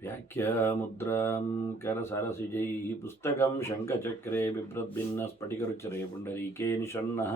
ವ್ಯಾಖ್ಯಾಮುದ್ರಾಂ ಕರಸರಸಿಜೈಃ ಪುಸ್ತಕಂ ಶಂಖಚಕ್ರೆ ಬಿಭ್ರದ್ಭಿನ್ನ ಸ್ಫಟಿಕರುಚರೆ ಪುಂಡರೀಕೆ ನಿಷಣ್ಣಃ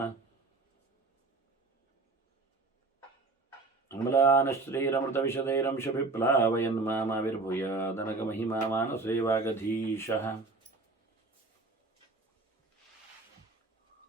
ಅಮಲಾನಶ್ರೀರಮೃತವಿಶದೈರಂಶಭಿಪ್ಲಾವಯನ್ ಮಾಮಾವಿರ್ಭೂಯಾದನಗಮಹಿಮಾ ಮಾನಸೇ ವಾಗಧೀಶಃ.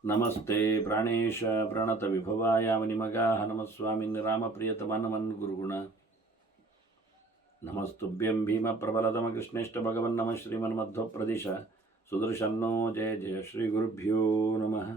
ನಮಸ್ತೆ ಪ್ರಾಣೇಶ ಪ್ರಣತ ವಿಭವಾಯ ಮುನಿಮಗಾಃ ನಮಸ್ವಾಮಿನ್ ರಾಮಪ್ರಿಯತಮನಮನ್ ಗುರುಗುಣ ನಮಸ್ತುಭ್ಯಂ ಭೀಮ ಪ್ರಬಲತಮ ಕೃಷ್ಣೇಷ್ಟ ಭಗವನ್ ನಮಃ ಶ್ರೀಮನ್ಮಧ್ವಪ್ರದಿಶ ಸುದರ್ಶನ್ನೋ ಜಯ ಜಯ ಶ್ರೀ ಗುರುಭ್ಯೋ ನಮಃ.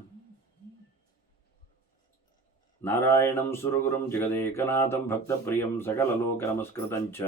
ನಾರಾಯಣಂ ಸುರಗುರುಂ ಜಗದೇಕನಾಥಂ ಭಕ್ತಪ್ರಿಯಂ ಸಕಲಲೋಕನಮಸ್ಕೃತಂ ಚ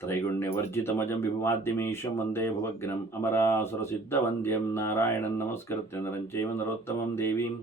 ತ್ರೈಗುಣ್ಯವರ್ಜಿತಮಜಂ ವಿಭುಮಾದ್ಯಮೀಶಂ ವಂದೇ ಭವಗ್ನಂ ಅಮರಾಸುರಸಿದ್ಧವಂದ್ಯಂ ನಾರಾಯಣಂ ನಮಸ್ಕೃತ್ಯ ನರಂ ಚೈವ ನರೋತ್ತಮಂ ದೇವೀಂ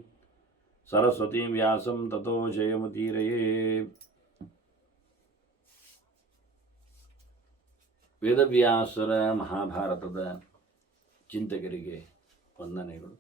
ಸರಸ್ವತೀಂ ವ್ಯಾಸಂ ತತೋ ಜಯಮುದೀರಯೇ. ವೇದವ್ಯಾಸರ ಮಹಾಭಾರತದ ಚಿಂತಕರಿಗೆ ವಂದನೆಗಳು.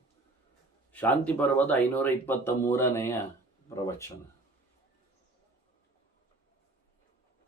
ಶಾಂತಿ ಪರ್ವದ 523ನೇ ಪ್ರವಚನ.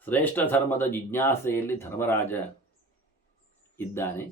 ಶ್ರೇಷ್ಠ ಧರ್ಮದ ಜಿಜ್ಞಾಸೆಯಲ್ಲಿ ಧರ್ಮರಾಜ ಇದ್ದಾನೆ.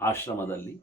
ಆಶ್ರಮದಲ್ಲಿ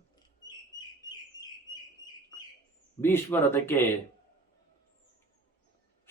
ಭೀಷ್ಮರಥಕ್ಕೆ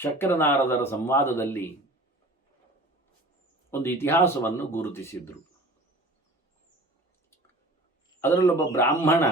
ಶಕ್ರನಾರದರ ಸಂವಾದದಲ್ಲಿ ಒಂದು ಇತಿಹಾಸವನ್ನು ಗುರುತಿಸಿದ್ರು. ಅದರಲ್ಲೊಬ್ಬ ಬ್ರಾಹ್ಮಣ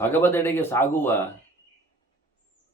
ಭಗವದೆಡೆಗೆ ಸಾಗುವ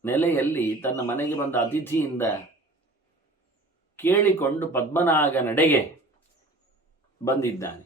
ನೆಲೆಯಲ್ಲಿ ತನ್ನ ಮನೆಗೆ ಬಂದ ಅತಿಥಿಯಿಂದ ಕೇಳಿಕೊಂಡು ಪದ್ಮನಾಗ ನಡೆಗೆ ಬಂದಿದ್ದಾನೆ.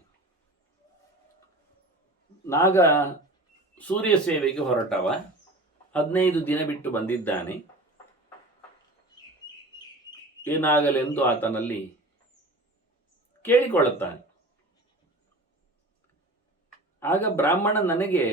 ನಾಗ ಸೂರ್ಯ ಸೇವೆಗೆ ಹೊರಟವ 15 ದಿನ ಬಿಟ್ಟು ಬಂದಿದ್ದಾನೆ. ಏನಾಗಲೆಂದು ಆತನಲ್ಲಿ ಕೇಳಿಕೊಳ್ಳುತ್ತಾನೆ. ಆಗ ಬ್ರಾಹ್ಮಣ ನನಗೆ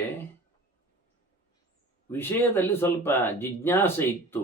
ವಿಷಯದಲ್ಲಿ ಸ್ವಲ್ಪ ಜಿಜ್ಞಾಸೆ ಇತ್ತು,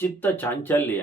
ಚಿತ್ತ ಚಾಂಚಲ್ಯ,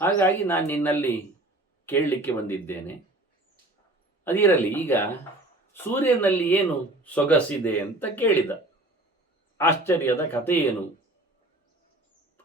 ಹಾಗಾಗಿ ನಾನು ನಿನ್ನಲ್ಲಿ ಕೇಳಲಿಕ್ಕೆ ಬಂದಿದ್ದೇನೆ. ಅದಿರಲಿ, ಈಗ ಸೂರ್ಯನಲ್ಲಿ ಏನು ಸೊಗಸಿದೆ ಅಂತ ಕೇಳಿದ. ಆಶ್ಚರ್ಯದ ಕಥೆ ಏನು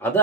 ಅದ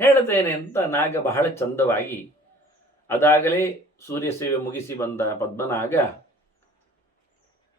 ಹೇಳ್ತೇನೆ ಅಂತ ನಾಗ ಬಹಳ ಚಂದವಾಗಿ, ಅದಾಗಲೇ ಸೂರ್ಯ ಸೇವೆ ಮುಗಿಸಿ ಬಂದ ಪದ್ಮನಾಗ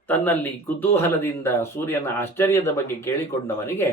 ತನ್ನಲ್ಲಿ ಕುತೂಹಲದಿಂದ ಸೂರ್ಯನ ಆಶ್ಚರ್ಯದ ಬಗ್ಗೆ ಕೇಳಿಕೊಂಡವನಿಗೆ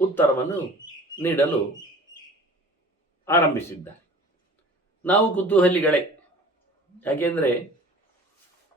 ಉತ್ತರವನ್ನು ನೀಡಲು ಆರಂಭಿಸಿದ್ದ. ನಾವು ಕುತೂಹಲಿಗಳೇ, ಯಾಕೆಂದರೆ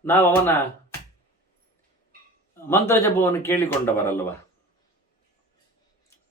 ನಾವು ಅವನ ಮಂತ್ರಜಪವನ್ನು ಕೇಳಿಕೊಂಡವರಲ್ವ.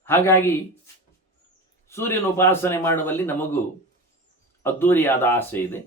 ಹಾಗಾಗಿ ಸೂರ್ಯನ ಉಪಾಸನೆ ಮಾಡುವಲ್ಲಿ ನಮಗೂ ಅದ್ದೂರಿಯಾದ ಆಸೆ ಇದೆ.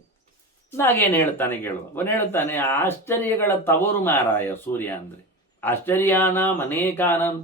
ನಾಗೇನು ಹೇಳ್ತಾನೆ ಕೇಳುವ. ಅವನು ಹೇಳ್ತಾನೆ, ಆಶ್ಚರ್ಯಗಳ ತವರು ಮಾರಾಯ ಸೂರ್ಯ ಅಂದರೆ. ಆಶ್ಚರ್ಯಾನಾಂ ಅನೇಕಾನಾಂ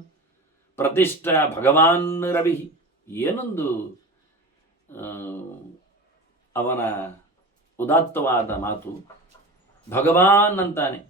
ಪ್ರತಿಷ್ಠ ಭಗವಾನ್ ರವಿ. ಏನೊಂದು ಅವನ ಉದಾತ್ತವಾದ ಮಾತು. ಭಗವಾನ್ ಅಂತಾನೆ.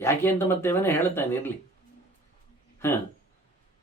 ಯಾಕೆ ಅಂತ ಮತ್ತೆ ಅವನೇ ಹೇಳ್ತಾನೆ, ಇರಲಿ.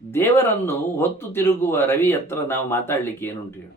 ದೇವರನ್ನು ಹೊತ್ತು ತಿರುಗುವ ರವಿ ಹತ್ರ ನಾವು ಮಾತಾಡಲಿಕ್ಕೆ ಏನುಂಟು ಹೇಳು.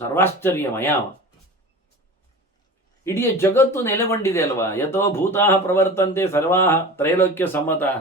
ಸರ್ವಾಶ್ಚರ್ಯಮಯ. ಇಡೀ ಜಗತ್ತು ನೆಲೆಗೊಂಡಿದೆ ಅಲ್ವಾ. ಯಥೋ ಭೂತಾಹ ಪ್ರವರ್ತಂತೆ ಸರ್ವಾಹ ತ್ರೈಲೋಕ್ಯ ಸಮ್ಮತಾಹ.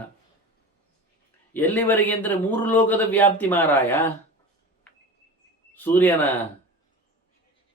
ಎಲ್ಲಿವರೆಗೆ ಅಂದರೆ 3 ಲೋಕದ ವ್ಯಾಪ್ತಿ ಮಾರಾಯ. ಸೂರ್ಯನ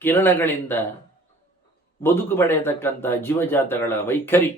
ಕಿರಣಗಳಿಂದ ಬದುಕು ಪಡೆಯತಕ್ಕಂತಹ ಜೀವಜಾತಗಳ ವೈಖರಿ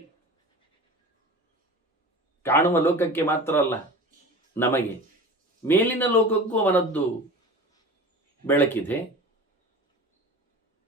ಕಾಣುವ ಲೋಕಕ್ಕೆ ಮಾತ್ರ ಅಲ್ಲ, ನಮಗೆ ಮೇಲಿನ ಲೋಕಕ್ಕೂ ಅವನದ್ದು ಬೆಳಕಿದೆ.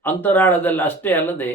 ಅಂತರಾಳದಲ್ಲಿ ಅಷ್ಟೇ ಅಲ್ಲದೆ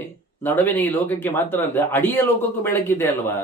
ನಡುವಿನ ಈ ಲೋಕಕ್ಕೆ ಮಾತ್ರ ಅಲ್ಲದೆ ಅಡಿಯ ಲೋಕಕ್ಕೂ ಬೆಳಕಿದೆ ಅಲ್ವಾ.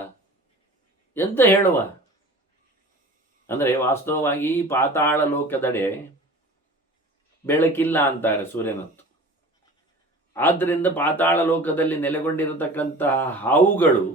ಎಂತ ಹೇಳುವ ಅಂದರೆ, ವಾಸ್ತವವಾಗಿ ಪಾತಾಳ ಲೋಕದಡೆ ಬೆಳಕಿಲ್ಲ ಅಂತಾರೆ ಸೂರ್ಯನತ್ತು. ಆದ್ದರಿಂದ ಪಾತಾಳ ಲೋಕದಲ್ಲಿ ನೆಲೆಗೊಂಡಿರತಕ್ಕಂತಹ ಹಾವುಗಳು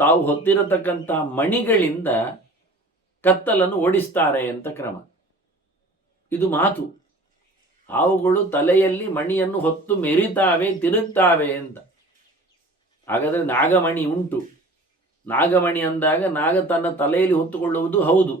ತಾವು ಹೊತ್ತಿರತಕ್ಕಂತಹ ಮಣಿಗಳಿಂದ ಕತ್ತಲನ್ನು ಓಡಿಸ್ತಾರೆ ಅಂತ ಕ್ರಮ. ಇದು ಮಾತು. ಹಾವುಗಳು ತಲೆಯಲ್ಲಿ ಮಣಿಯನ್ನು ಹೊತ್ತು ಮೆರಿತಾವೆ, ತಿರುಗ್ತಾವೆ ಅಂತ. ಹಾಗಾದರೆ ನಾಗಮಣಿ ಉಂಟು. ನಾಗಮಣಿ ಅಂದಾಗ ನಾಗ ತನ್ನ ತಲೆಯಲ್ಲಿ ಹೊತ್ತುಕೊಳ್ಳುವುದು ಹೌದು,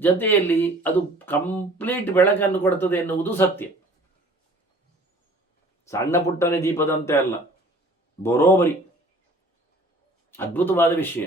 ಜೊತೆಯಲ್ಲಿ ಅದು ಕಂಪ್ಲೀಟ್ ಬೆಳಕನ್ನು ಕೊಡುತ್ತದೆ ಎನ್ನುವುದು ಸತ್ಯ. ಸಣ್ಣ ಪುಟ್ಟನೆ ದೀಪದಂತೆ ಅಲ್ಲ. ಬರೋಬರಿ ಅದ್ಭುತವಾದ ವಿಷಯ.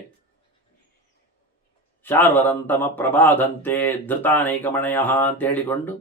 ಶಾರ್ವರಂತಮ ಪ್ರಭಾದಂತೆ ಧೃತಾನೇಕಮಣಯ ಅಂತ ಹೇಳಿಕೊಂಡು,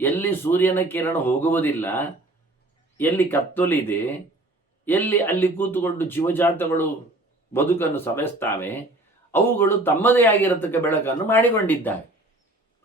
ಎಲ್ಲಿ ಸೂರ್ಯನ ಕಿರಣ ಹೋಗುವುದಿಲ್ಲ, ಎಲ್ಲಿ ಕತ್ತಲಿದೆ, ಎಲ್ಲಿ ಅಲ್ಲಿ ಕೂತುಕೊಂಡು ಜೀವಜಾತಗಳು ಬದುಕನ್ನು ಸವೆಸ್ತಾವೆ, ಅವುಗಳು ತಮ್ಮದೇ ಆಗಿರತಕ್ಕ ಬೆಳಕನ್ನು ಮಾಡಿಕೊಂಡಿದ್ದಾವೆ.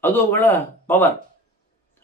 ಅದು ಅವುಗಳ ಪವರ್.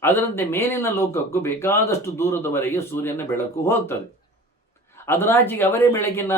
ಅದರಂತೆ ಮೇಲಿನ ಲೋಕಕ್ಕೂ ಬೇಕಾದಷ್ಟು ದೂರದವರೆಗೆ ಸೂರ್ಯನ ಬೆಳಕು ಹೋಗ್ತದೆ. ಅದರಾಚೆಗೆ ಅವರೇ ಬೆಳಕಿನ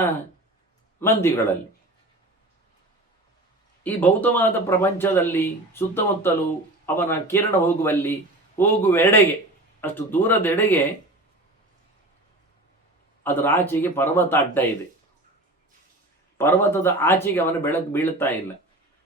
ಮಂದಿಗಳಲ್ಲಿ ಈ ಭೌತವಾದ ಪ್ರಪಂಚದಲ್ಲಿ ಸುತ್ತಮುತ್ತಲೂ ಅವನ ಕಿರಣ ಹೋಗುವೆಡೆಗೆ ಅಷ್ಟು ದೂರದೆಡೆಗೆ ಅದರ ಆಚೆಗೆ ಪರ್ವತ ಅಡ್ಡ ಇದೆ. ಪರ್ವತದ ಆಚೆಗೆ ಅವನ ಬೆಳಕು ಬೀಳುತ್ತಾ ಇಲ್ಲ.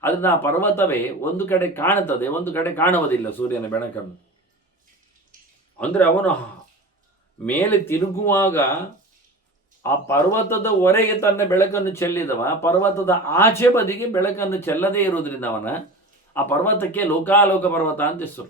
ಅದನ್ನ ಆ ಪರ್ವತವೇ ಒಂದು ಕಡೆ ಕಾಣುತ್ತದೆ, ಒಂದು ಕಡೆ ಕಾಣುವುದಿಲ್ಲ ಸೂರ್ಯನ ಬೆಳಕನ್ನು. ಅಂದರೆ ಅವನು ಮೇಲೆ ತಿರುಗುವಾಗ ಆ ಪರ್ವತದ ಹೊರೆಗೆ ತನ್ನ ಬೆಳಕನ್ನು ಚೆಲ್ಲಿದವ ಪರ್ವತದ ಆಚೆ ಬದಿಗೆ ಬೆಳಕನ್ನು ಚೆಲ್ಲದೇ ಇರುವುದರಿಂದ ಆ ಪರ್ವತಕ್ಕೆ ಲೋಕಾಲೋಕ ಪರ್ವತ ಅಂತ ಹೆಸರು.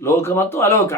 ಲೋಕ ಮತ್ತು ಅಲೋಕ,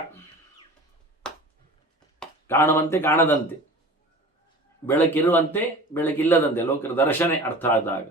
ಕಾಣುವಂತೆ ಕಾಣದಂತೆ, ಬೆಳಕಿರುವಂತೆ ಬೆಳಕಿಲ್ಲದಂತೆ, ಲೋಕದ ದರ್ಶನ ಅರ್ಥ ಆದಾಗ.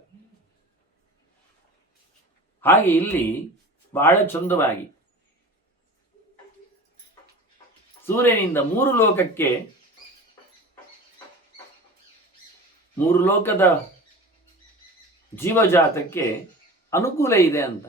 ಹಾಗೆ ಇಲ್ಲಿ ಬಹಳ ಚಂದವಾಗಿ ಸೂರ್ಯನಿಂದ ಮೂರು ಲೋಕದ ಜೀವಜಾತಕ್ಕೆ ಅನುಕೂಲ ಇದೆ ಅಂತ.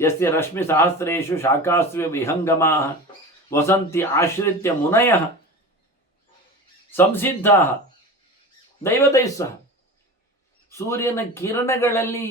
ಯಸ್ಯ ರಶ್ಮಿ ಸಹಸ್ರೇಶು ಶಾಖಾಸ್ವ ವಿಹಂಗಮಾ ವಸಂತಿ ಆಶ್ರಿತ್ಯ ಮುನಯ ಸಂಸಿದ್ಧ ದೈವತೈಃ ಸಹ. ಸೂರ್ಯನ ಕಿರಣಗಳಲ್ಲಿ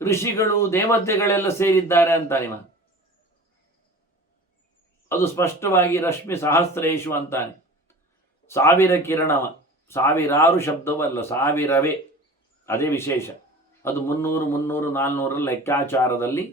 ಋಷಿಗಳು ದೇವತೆಗಳೆಲ್ಲ ಸೇರಿದ್ದಾರೆ ಅಂತ ನಿಮ್ಮ ಅದು ಸ್ಪಷ್ಟವಾಗಿ ರಶ್ಮಿ ಸಹಸ್ರೇಶು ಅಂತಾನೆ. ಸಾವಿರ ಕಿರಣವ, ಸಾವಿರಾರು ಶಬ್ದವಲ್ಲ, ಸಾವಿರವೇ. ಅದೇ ವಿಶೇಷ. ಅದು 300, 400 ಲೆಕ್ಕಾಚಾರದಲ್ಲಿ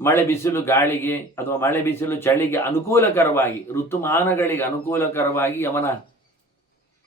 ಮಳೆ ಬಿಸಿಲು ಗಾಳಿಗೆ ಅಥವಾ ಮಳೆ ಬಿಸಿಲು ಚಳಿಗೆ ಅನುಕೂಲಕರವಾಗಿ, ಋತುಮಾನಗಳಿಗೆ ಅನುಕೂಲಕರವಾಗಿ ಅವನ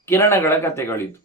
ಕಿರಣಗಳ ಕಥೆಗಳಿದ್ದು.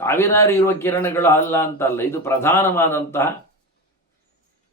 ಸಾವಿರಾರು ಇರುವ ಕಿರಣಗಳು ಅಲ್ಲ ಅಂತಲ್ಲ, ಇದು ಪ್ರಧಾನವಾದಂತಹ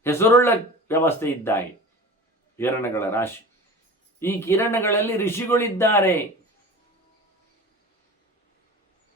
ಹೆಸರುಳ್ಳ ವ್ಯವಸ್ಥೆ ಇದ್ದಾಗೆ ಕಿರಣಗಳ ರಾಶಿ. ಈ ಕಿರಣಗಳಲ್ಲಿ ಋಷಿಗಳಿದ್ದಾರೆ,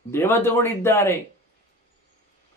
ದೇವತೆಗಳಿದ್ದಾರೆ.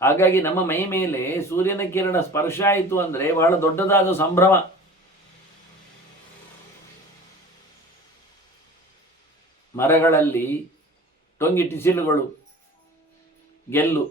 ಹಾಗಾಗಿ ನಮ್ಮ ಮೈ ಮೇಲೆ ಸೂರ್ಯನ ಕಿರಣ ಸ್ಪರ್ಶ ಆಯಿತು ಅಂದರೆ ಬಹಳ ದೊಡ್ಡದಾದ ಸಂಭ್ರಮ. ಮರಗಳಲ್ಲಿ ಟೊಂಗಿ ಟಿಸಿಲುಗಳು, ಗೆಲ್ಲು,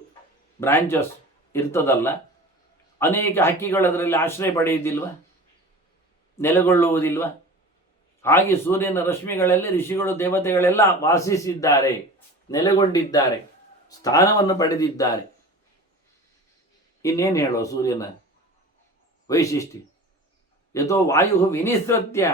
ಬ್ರಾಂಚಸ್ ಇರ್ತದಲ್ಲ, ಅನೇಕ ಹಕ್ಕಿಗಳು ಅದರಲ್ಲಿ ಆಶ್ರಯ ಪಡೆಯುವುದಿಲ್ವ, ನೆಲೆಗೊಳ್ಳುವುದಿಲ್ವ? ಹಾಗೆ ಸೂರ್ಯನ ರಶ್ಮಿಗಳಲ್ಲಿ ಋಷಿಗಳು ದೇವತೆಗಳೆಲ್ಲ ವಾಸಿಸಿದ್ದಾರೆ, ನೆಲೆಗೊಂಡಿದ್ದಾರೆ, ಸ್ಥಾನವನ್ನು ಪಡೆದಿದ್ದಾರೆ. ಇನ್ನೇನು ಹೇಳೋ ಸೂರ್ಯನ ವೈಶಿಷ್ಟ್ಯ? ಯಥೋ ವಾಯು ವಿನಿಸೃತ್ಯ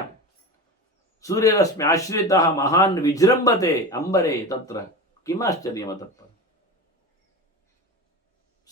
ಸೂರ್ಯರಶ್ಮಿ ಆಶ್ರಿತ ಮಹಾನ್ ವಿಜೃಂಭತೆ ಅಂಬರೆ ತತ್ರ ಕಿಮಾಶ್ಚರ್ಯಮ ತತ್ವ.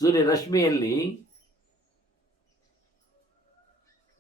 ಸೂರ್ಯರಶ್ಮಿಯಲ್ಲಿ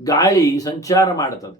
ಗಾಳಿ ಸಂಚಾರ ಮಾಡುತ್ತದೆ.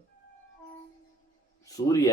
ಸೂರ್ಯ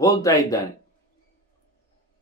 ಹೋಗ್ತಾ ಇದ್ದಾನೆ,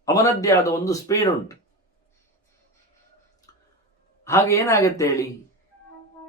ಅವನದ್ದೇ ಆದ ಒಂದು ಸ್ಪೀಡ್ ಉಂಟು. ಹಾಗೆ ಏನಾಗುತ್ತೆ ಹೇಳಿ,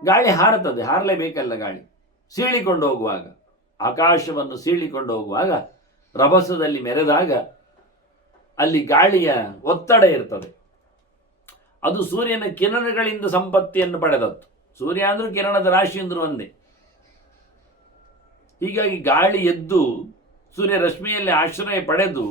ಗಾಳಿ ಹಾರುತ್ತದೆ, ಹಾರಲೇಬೇಕಲ್ಲ ಗಾಳಿ. ಸೀಳಿಕೊಂಡು ಹೋಗುವಾಗ, ಆಕಾಶವನ್ನು ಸೀಳಿಕೊಂಡು ಹೋಗುವಾಗ, ರಭಸದಲ್ಲಿ ಮೆರೆದಾಗ ಅಲ್ಲಿ ಗಾಳಿಯ ಒತ್ತಡ ಇರ್ತದೆ. ಅದು ಸೂರ್ಯನ ಕಿರಣಗಳಿಂದ ಸಂಪತ್ತಿಯನ್ನು ಪಡೆದದ್ದು. ಸೂರ್ಯ ಅಂದ್ರೂ ಕಿರಣದ ರಾಶಿ ಅಂದ್ರೂ ಒಂದೇ. ಹೀಗಾಗಿ ಗಾಳಿ ಎದ್ದು ಸೂರ್ಯ ರಶ್ಮಿಯಲ್ಲಿ ಆಶ್ರಯ ಪಡೆದು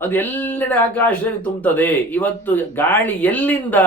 ಅದು ಎಲ್ಲೆಡೆ ಆಕಾಶದಲ್ಲಿ ತುಂಬುತ್ತದೆ. ಇವತ್ತು ಗಾಳಿ ಎಲ್ಲಿಂದ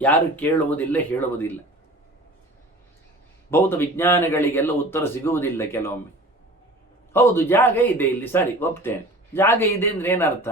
ಯಾರು ಕೇಳುವುದಿಲ್ಲ, ಹೇಳುವುದಿಲ್ಲ. ಭೌತ ವಿಜ್ಞಾನಗಳಿಗೆಲ್ಲ ಉತ್ತರ ಸಿಗುವುದಿಲ್ಲ ಕೆಲವೊಮ್ಮೆ. ಹೌದು, ಜಾಗ ಇದೆ ಇಲ್ಲಿ, ಸರಿ ಒಪ್ತೇನೆ. ಜಾಗ ಇದೆ ಅಂದ್ರೆ ಏನರ್ಥ?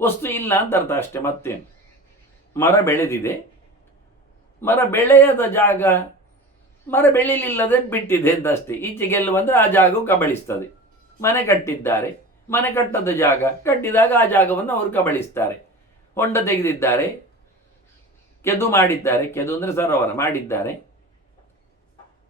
ವಸ್ತು ಇಲ್ಲ ಅಂತ ಅರ್ಥ ಅಷ್ಟೇ, ಮತ್ತೇನು. ಮರ ಬೆಳೆದಿದೆ, ಮರ ಬೆಳೆಯದ ಜಾಗ, ಮರ ಬೆಳಿಲಿಲ್ಲದೆ ಬಿಟ್ಟಿದೆ ಅಂತಷ್ಟೇ. ಈಚೆಗೆಲ್ಲ ಬಂದರೆ ಆ ಜಾಗವು ಕಬಳಿಸ್ತದೆ. ಮನೆ ಕಟ್ಟಿದ್ದಾರೆ, ಮನೆ ಕಟ್ಟದ ಜಾಗ, ಕಟ್ಟಿದಾಗ ಆ ಜಾಗವನ್ನು ಅವರು ಕಬಳಿಸ್ತಾರೆ. ಹೊಂಡ ತೆಗೆದಿದ್ದಾರೆ, ಕೆದು ಮಾಡಿದ್ದಾರೆ, ಕೆದು ಅಂದರೆ ಸರೋವರ ಮಾಡಿದ್ದಾರೆ,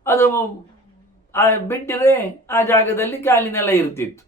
ಅದು ಬಿಟ್ಟರೆ ಆ ಜಾಗದಲ್ಲಿ ಕಾಲಿನೆಲ್ಲ ಇರ್ತಿತ್ತು.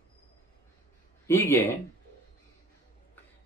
ಹೀಗೆ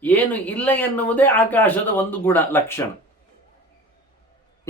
ಏನು ಇಲ್ಲ ಎನ್ನುವುದೇ ಆಕಾಶದ ಒಂದು ಗುಣ, ಲಕ್ಷಣ.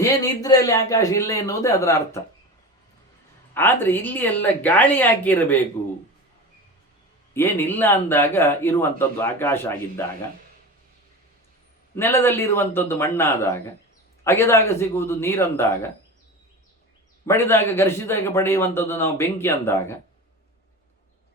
ಏನಿದ್ರೆ ಅಲ್ಲಿ ಆಕಾಶ ಇಲ್ಲ ಎನ್ನುವುದೇ ಅದರ ಅರ್ಥ. ಆದರೆ ಇಲ್ಲಿ ಎಲ್ಲ ಗಾಳಿ ಯಾಕಿರಬೇಕು? ಏನಿಲ್ಲ ಅಂದಾಗ ಇರುವಂಥದ್ದು ಆಕಾಶ ಆಗಿದ್ದಾಗ, ನೆಲದಲ್ಲಿರುವಂಥದ್ದು ಮಣ್ಣಾದಾಗ, ಅಗೆದಾಗ ಸಿಗುವುದು ನೀರಂದಾಗ, ಬಡಿದಾಗ ಘರ್ಷಿದಾಗ ಪಡೆಯುವಂಥದ್ದು ನಾವು ಬೆಂಕಿ ಅಂದಾಗ,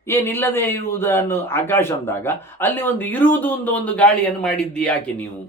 ಏನಿಲ್ಲದೆ ಇರುವುದನ್ನು ಆಕಾಶ ಅಂದಾಗ, ಅಲ್ಲಿ ಒಂದು ಇರುವುದು ಒಂದು ಗಾಳಿಯನ್ನು ಮಾಡಿದ್ದಿ ಯಾಕೆ ನೀವು?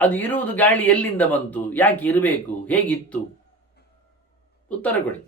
ಅದು ಇರುವುದು ಗಾಳಿ ಎಲ್ಲಿಂದ ಬಂತು? ಯಾಕೆ ಇರಬೇಕು? ಹೇಗಿತ್ತು? ಉತ್ತರ ಕೊಡಿ.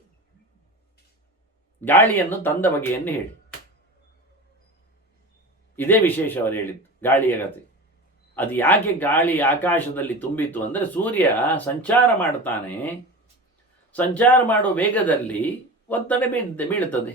ಗಾಳಿಯನ್ನು ತಂದ ಬಗೆಯನ್ನು ಹೇಳಿ. ಇದೇ ವಿಶೇಷ ಅವರು ಹೇಳಿದ್ದು ಗಾಳಿಯ ಕಥೆ. ಅದು ಯಾಕೆ ಗಾಳಿ ಆಕಾಶದಲ್ಲಿ ತುಂಬಿತು ಅಂದರೆ, ಸೂರ್ಯ ಸಂಚಾರ ಮಾಡ್ತಾನೆ, ಸಂಚಾರ ಮಾಡುವ ವೇಗದಲ್ಲಿ ಒತ್ತಡ ಬೀಳ್ತದೆ.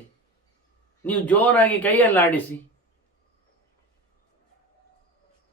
ನೀವು ಜೋರಾಗಿ ಕೈಯಲ್ಲಾಡಿಸಿ,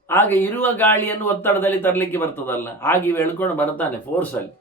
ಆಗ ಇರುವ ಗಾಳಿಯನ್ನು ಒತ್ತಡದಲ್ಲಿ ತರಲಿಕ್ಕೆ ಬರ್ತದಲ್ಲ, ಹಾಗೆ ಎಳ್ಕೊಂಡು ಬರ್ತಾನೆ ಫೋರ್ಸಲ್ಲಿ.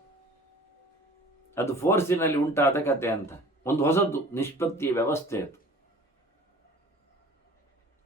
ಅದು ಫೋರ್ಸಿನಲ್ಲಿ ಉಂಟಾದ ಕತೆ ಅಂತ. ಒಂದು ಹೊಸದು ನಿಷ್ಪತ್ತಿಯ ವ್ಯವಸ್ಥೆ ಅದು.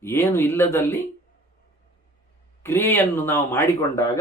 ಏನು ಇಲ್ಲದಲ್ಲಿ ಕ್ರಿಯೆಯನ್ನು ನಾವು ಮಾಡಿಕೊಂಡಾಗ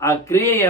ಆ ಕ್ರಿಯೆಯ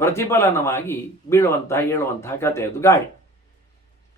ಪ್ರತಿಫಲನವಾಗಿ ಬೀಳುವಂತಹ ಹೇಳುವಂತಹ ಕತೆ ಅದು ಗಾಳಿ.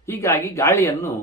ಹೀಗಾಗಿ ಗಾಳಿಯನ್ನು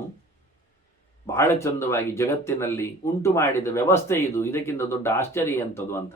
ಬಹಳ ಚಂದವಾಗಿ ಜಗತ್ತಿನಲ್ಲಿ ಉಂಟು ಮಾಡಿದ ವ್ಯವಸ್ಥೆ ಇದು. ಇದಕ್ಕಿಂತ ದೊಡ್ಡ ಆಶ್ಚರ್ಯ ಎಂಥದ್ದು ಅಂತ.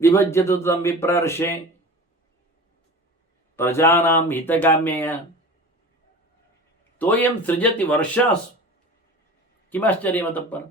ವಿಭಜ್ಯತು ತಂ ವಿಪ್ರರ್ಷೆ ಪ್ರಜಾನಾಂ ಹಿತಗಾಮ್ಯಯ ತೋಯಂ ಸೃಜತಿ ವರ್ಷಾಸು. ಕಿಮಾಶ್ಚರ್ಯಮತಪ್ಪನ.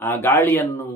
ಆ ಗಾಳಿಯನ್ನು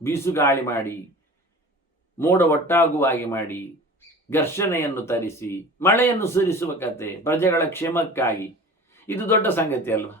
ಬೀಸುಗಾಳಿ ಮಾಡಿ, ಮೋಡ ಒಟ್ಟಾಗುವ ಹಾಗೆ ಮಾಡಿ, ಘರ್ಷಣೆಯನ್ನು ತರಿಸಿ ಮಳೆಯನ್ನು ಸುರಿಸುವ ಕತೆ ಪ್ರಜೆಗಳ ಕ್ಷೇಮಕ್ಕಾಗಿ. ಇದು ದೊಡ್ಡ ಸಂಗತಿ ಅಲ್ವಾ?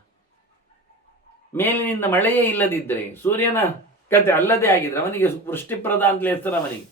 ಮೇಲಿನಿಂದ ಮಳೆಯೇ ಇಲ್ಲದಿದ್ದರೆ, ಸೂರ್ಯನ ಕತೆ ಅಲ್ಲದೆ ಆಗಿದ್ರೆ, ಅವನಿಗೆ ವೃಷ್ಟಿಪ್ರದ ಅಂತಲೇ ಹೆಸರು ಅವನಿಗೆ.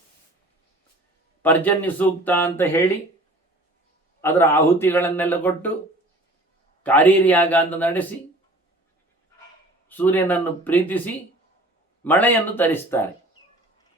ಪರ್ಜನ್ಯ ಸೂಕ್ತ ಅಂತ ಹೇಳಿ ಅದರ ಆಹುತಿಗಳನ್ನೆಲ್ಲ ಕೊಟ್ಟು ಕಾರೀರ್ಯಾಗ ಅಂತ ನಡೆಸಿ ಸೂರ್ಯನನ್ನು ಪ್ರೀತಿಸಿ ಮಳೆಯನ್ನು ತರಿಸ್ತಾರೆ.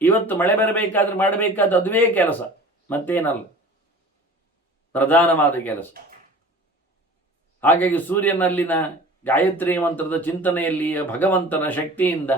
ಇವತ್ತು ಮಳೆ ಬರಬೇಕಾದ್ರೆ ಮಾಡಬೇಕಾದ ಅದುವೇ ಕೆಲಸ, ಮತ್ತೇನಲ್ಲ, ಪ್ರಧಾನವಾದ ಕೆಲಸ. ಹಾಗಾಗಿ ಸೂರ್ಯನಲ್ಲಿನ ಗಾಯತ್ರಿ ಮಂತ್ರದ ಚಿಂತನೆಯಲ್ಲಿ ಭಗವಂತನ ಶಕ್ತಿಯಿಂದ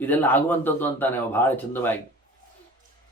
ಇದೆಲ್ಲ ಆಗುವಂಥದ್ದು ಅಂತಾನೆ ಬಹಳ ಚಂದವಾಗಿ.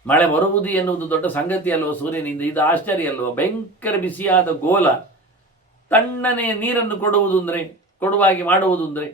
ಮಳೆ ಬರುವುದು ಎನ್ನುವುದು ದೊಡ್ಡ ಸಂಗತಿ ಅಲ್ವ ಸೂರ್ಯನಿಂದ? ಇದು ಆಶ್ಚರ್ಯ ಅಲ್ವ? ಭಯಂಕರ ಬಿಸಿಯಾದ ಗೋಲ ತಣ್ಣನೆ ನೀರನ್ನು ಕೊಡುವಾಗಿ ಮಾಡುವುದು ಅಂದರೆ,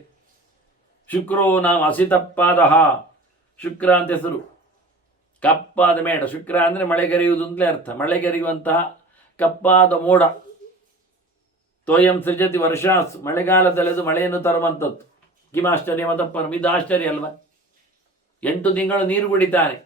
ಶುಕ್ರೋ ನಾಮ ಅಸಿತಪ್ಪಾದ ಶುಕ್ರ ಅಂತ ಹೆಸರು. ಕಪ್ಪಾದ ಮೇಡ. ಶುಕ್ರ ಅಂದರೆ ಮಳೆಗರಿಯುವುದು ಅಂತಲೇ ಅರ್ಥ. ಮಳೆಗರಿಯುವಂತಹ ಕಪ್ಪಾದ ಮೋಡ. ತೋಯಂ ಸೃಜತಿ ವರ್ಷಾಸ್, ಮಳೆಗಾಲದಲ್ಲಿದು ಮಳೆಯನ್ನು ತರುವಂಥದ್ದು. ಕಿಮಾಶ್ಚರ್ಯ ಮತಪ್ಪನ. ಇದು ಆಶ್ಚರ್ಯ ಅಲ್ವಾ? 8 ತಿಂಗಳು ನೀರು ಕುಡಿತಾನೆ,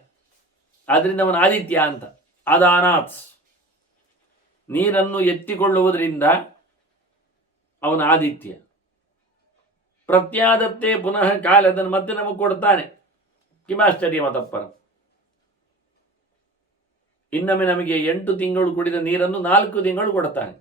ಆದ್ರಿಂದ ಅವನ ಆದಿತ್ಯ ಅಂತ. ಆದಾನಾಥ್, ನೀರನ್ನು ಎತ್ತಿಕೊಳ್ಳುವುದರಿಂದ ಅವನ ಆದಿತ್ಯ. ಪ್ರತ್ಯಾದತ್ತೆ ಪುನಃ ಕಾಲ, ಅದನ್ನು ಮತ್ತೆ ನಮಗೆ ಕೊಡ್ತಾನೆ. ಕಿಮಾಶ್ಚರ್ಯ ಮತಪ್ಪರ. ಇನ್ನೊಮ್ಮೆ ನಮಗೆ 8 ತಿಂಗಳು ಕುಡಿದ ನೀರನ್ನು 4 ತಿಂಗಳು ಕೊಡ್ತಾನೆ.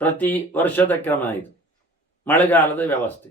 ಪ್ರತಿ ವರ್ಷದ ಕ್ರಮ ಇದು. ಮಳೆಗಾಲದ ವ್ಯವಸ್ಥೆ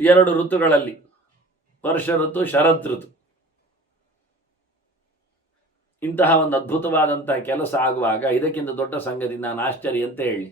2 ಋತುಗಳಲ್ಲಿ, ವರ್ಷ ಋತು, ಶರದ್ ಋತು. ಇಂತಹ ಒಂದು ಅದ್ಭುತವಾದಂತಹ ಕೆಲಸ ಆಗುವಾಗ ಇದಕ್ಕಿಂತ ದೊಡ್ಡ ಸಂಗತಿ ನಾನು ಆಶ್ಚರ್ಯ ಅಂತ ಹೇಳಿ.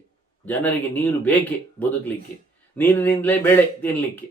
ಜನರಿಗೆ ನೀರು ಬೇಕೇ ಬದುಕಲಿಕ್ಕೆ, ನೀರಿನಿಂದಲೇ ಬೆಳೆ ತಿನ್ನಲಿಕ್ಕೆ,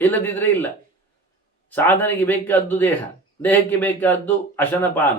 ಇಲ್ಲದಿದ್ದರೆ ಇಲ್ಲ. ಸಾಧನೆಗೆ ಬೇಕಾದ್ದು ದೇಹ, ದೇಹಕ್ಕೆ ಬೇಕಾದ್ದು ಅಶನಪಾನ.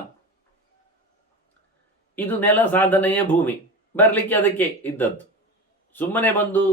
ಇದು ನೆಲ, ಸಾಧನೆಯ ಭೂಮಿ. ಬರಲಿಕ್ಕೆ ಅದಕ್ಕೆ ಇದ್ದದ್ದು. ಸುಮ್ಮನೆ ಬಂದು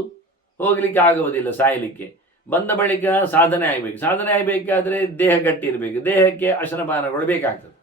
ಹೋಗಲಿಕ್ಕೆ ಆಗುವುದಿಲ್ಲ, ಸಾಯಲಿಕ್ಕೆ. ಬಂದ ಬಳಿಕ ಸಾಧನೆ ಆಗಬೇಕು. ಸಾಧನೆ ಆಗಬೇಕಾದ್ರೆ ದೇಹ ಗಟ್ಟಿ ಇರಬೇಕು. ದೇಹಕ್ಕೆ ಅಶನಪಾನಗಳು ಬೇಕಾಗ್ತದೆ.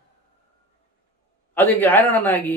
ಅದಕ್ಕೆ ಕಾರಣನಾಗಿ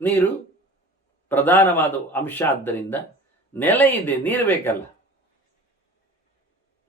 ನೀರು ಪ್ರಧಾನವಾದ ಅಂಶ. ಆದ್ದರಿಂದ ನೆಲ ಇದೆ, ನೀರು ಬೇಕಲ್ಲ.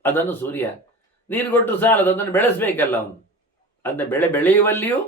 ಅದನ್ನು ಸೂರ್ಯ ನೀರು ಕೊಟ್ಟು ಸಾಲದು, ಅದನ್ನು ಬೆಳೆಸಬೇಕಲ್ಲ ಅವನು. ಅದನ್ನು ಬೆಳೆ ಬೆಳೆಯುವಲ್ಲಿಯೂ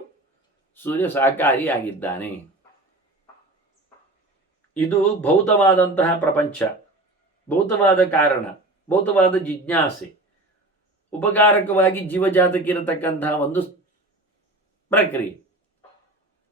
ಸೂರ್ಯ ಸಹಕಾರಿಯಾಗಿದ್ದಾನೆ. ಇದು ಭೌತವಾದಂತಹ ಪ್ರಪಂಚ, ಭೌತವಾದ ಕಾರಣ, ಭೌತವಾದ ಜಿಜ್ಞಾಸೆ, ಉಪಕಾರಕವಾಗಿ ಜೀವಜಾತಕ್ಕಿರತಕ್ಕಂತಹ ಒಂದು ಪ್ರಕ್ರಿಯೆ.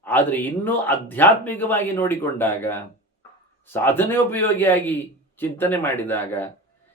ಆದರೆ ಇನ್ನೂ ಆಧ್ಯಾತ್ಮಿಕವಾಗಿ ನೋಡಿಕೊಂಡಾಗ, ಸಾಧನೆಯೋಪಯೋಗಿಯಾಗಿ ಚಿಂತನೆ ಮಾಡಿದಾಗ,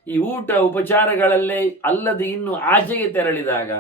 ಈ ಊಟ ಉಪಚಾರಗಳಲ್ಲೇ ಅಲ್ಲದೆ ಇನ್ನು ಆಚೆಗೆ ತೆರಳಿದಾಗ,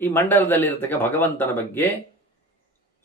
ಈ ಮಂಡಲದಲ್ಲಿರತಕ್ಕ ಭಗವಂತನ ಬಗ್ಗೆ,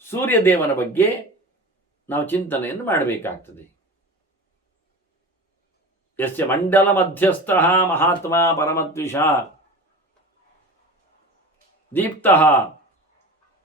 ಸೂರ್ಯದೇವನ ಬಗ್ಗೆ ನಾವು ಚಿಂತನೆಯನ್ನು ಮಾಡಬೇಕಾಗ್ತದೆ. ಯಸ್ಯ ಮಂಡಲ ಮಧ್ಯಸ್ಥಃ ಮಹಾತ್ಮ ಪರಮದ್ವಿಷ ದೀಪ್ತಃ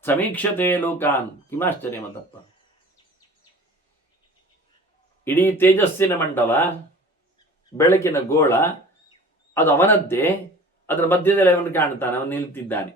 ಸಮೀಕ್ಷತೆ ಲೋಕಾನ್. ಕಿಮಾಶ್ಚರ್ಯಮತಪ್ಪ. ಇಡೀ ತೇಜಸ್ಸಿನ ಮಂಡಲ, ಬೆಳಕಿನ ಗೋಳ, ಅದು ಅವನದ್ದೇ. ಅದರ ಮಧ್ಯದಲ್ಲಿ ಅವನು ಕಾಣ್ತಾನೆ, ಅವನು ನಿಲ್ತಿದ್ದಾನೆ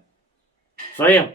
ಸ್ವಯಂ.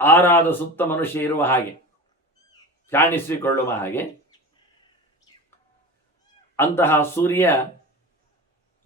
ಆರಾದ ಸುತ್ತ ಮನುಷ್ಯ ಇರುವ ಹಾಗೆ, ಕಾಣಿಸಿಕೊಳ್ಳುವ ಹಾಗೆ ಅಂತಹ ಸೂರ್ಯ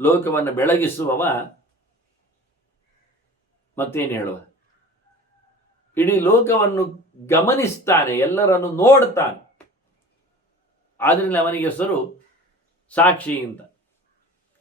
ಲೋಕವನ್ನು ಬೆಳಗಿಸುವವ. ಮತ್ತೇನು ಹೇಳುವ? ಇಡೀ ಲೋಕವನ್ನು ಗಮನಿಸ್ತಾನೆ, ಎಲ್ಲರನ್ನು ನೋಡ್ತಾನೆ. ಆದ್ರಿಂದ ಅವನಿಗೆ ಹೆಸರು ಸಾಕ್ಷಿ ಅಂತ.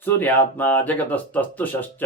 ಸೂರ್ಯಾತ್ಮ ಜಗತಸ್ತಸ್ತು ಶಶ್ಚ.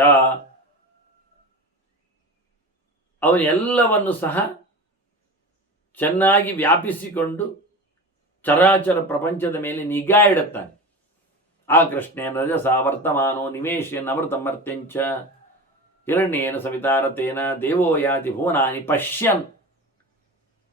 ಅವನು ಎಲ್ಲವನ್ನು ಸಹ ಚೆನ್ನಾಗಿ ವ್ಯಾಪಿಸಿಕೊಂಡು ಚರಾಚರ ಪ್ರಪಂಚದ ಮೇಲೆ ನಿಗಾ ಇಡುತ್ತಾನೆ. ಆ ಕೃಷ್ಣೇನ ರಜಸಾ ವರ್ತಮಾನೋ ನಿವೇಶನ್ ಅಮೃತಮರ್ತ್ಯಂಚ ಹಿರಣ್ಯೇನ ಸವಿತಾರತೇನ ದೇವೋ ಯಾತಿ ಭುವನಾನಿ ಪಶ್ಯನ್.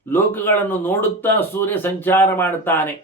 ಲೋಕಗಳನ್ನು ನೋಡುತ್ತಾ ಸೂರ್ಯ ಸಂಚಾರ ಮಾಡುತ್ತಾನೆ.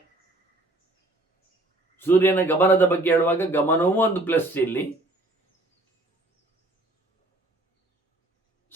ಸೂರ್ಯನ ಗಮನದ ಬಗ್ಗೆ ಹೇಳುವಾಗ ಗಮನವೂ ಒಂದು ಪ್ಲಸ್. ಇಲ್ಲಿ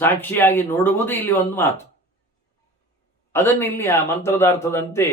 ಸಾಕ್ಷಿಯಾಗಿ ನೋಡುವುದು ಇಲ್ಲಿ ಒಂದು ಮಾತು. ಅದನ್ನು ಇಲ್ಲಿ ಆ ಮಂತ್ರದಾರ್ಥದಂತೆ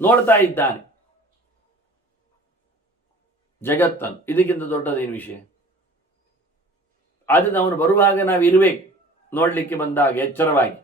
ನೋಡ್ತಾ ಇದ್ದಾನೆ ಜಗತ್ತನ್ನು. ಇದಕ್ಕಿಂತ ದೊಡ್ಡದೇನು ವಿಷಯ? ಆದರೆ ಅವನು ಬರುವಾಗ ನಾವು ಇರಬೇಕು, ನೋಡಲಿಕ್ಕೆ ಬಂದಾಗ ಎಚ್ಚರವಾಗಿ.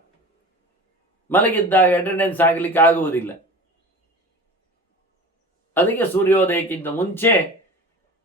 ಮಲಗಿದ್ದಾಗ ಅಟೆಂಡೆನ್ಸ್ ಆಗಲಿಕ್ಕೆ ಆಗುವುದಿಲ್ಲ. ಅದಕ್ಕೆ ಸೂರ್ಯೋದಯಕ್ಕಿಂತ ಮುಂಚೆ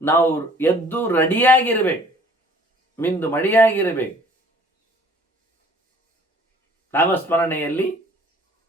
ನಾವು ಎದ್ದು ರೆಡಿಯಾಗಿರಬೇಕು, ಮಿಂದು ಮಡಿಯಾಗಿರಬೇಕು, ನಾಮಸ್ಮರಣೆಯಲ್ಲಿ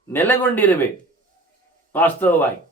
ನೆಲೆಗೊಂಡಿರಬೇಕು ವಾಸ್ತವವಾಗಿ.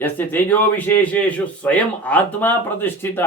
ಯಸ್ಯ ತೇಜೋ ವಿಶೇಷೇಷು ಸ್ವಯಂ ಆತ್ಮ ಪ್ರತಿಷ್ಠಿತ.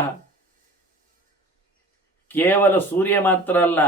ಕೇವಲ ಸೂರ್ಯ ಮಾತ್ರ ಅಲ್ಲ,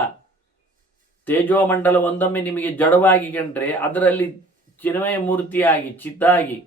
ತೇಜೋಮಂಡಲ ಒಂದೊಮ್ಮೆ ನಿಮಗೆ ಜಡವಾಗಿ ಕಂಡ್ರೆ ಅದರಲ್ಲಿ ಚಿನ್ಮಯ ಮೂರ್ತಿಯಾಗಿ ಚಿತ್ತಾಗಿ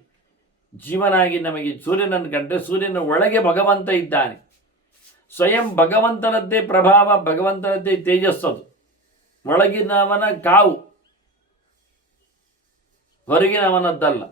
ಜೀವನಾಗಿ ನಮಗೆ ಸೂರ್ಯನನ್ನು ಕಂಡ್ರೆ ಸೂರ್ಯನ ಒಳಗೆ ಭಗವಂತ ಇದ್ದಾನೆ. ಸ್ವಯಂ ಭಗವಂತನದ್ದೇ ಪ್ರಭಾವ, ಭಗವಂತನದ್ದೇ ತೇಜಸ್ಸದು. ಒಳಗಿನವನ ಕಾವು, ಹೊರಗಿನವನದ್ದಲ್ಲ.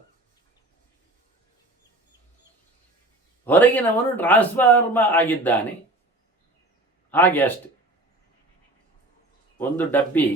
ಹೊರಗಿನವನು ಟ್ರಾನ್ಸ್ಫಾರ್ಮ್ ಆಗಿದ್ದಾನೆ, ಹಾಗೆ ಅಷ್ಟೆ. ಒಂದು ಡಬ್ಬಿ,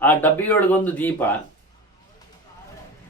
ಆ ಡಬ್ಬಿಯೊಳಗೊಂದು ದೀಪ.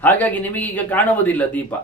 ಹಾಗಾಗಿ ನಿಮಗೀಗ ಕಾಣುವುದಿಲ್ಲ ದೀಪ.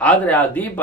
ಆದರೆ ಆ ದೀಪ,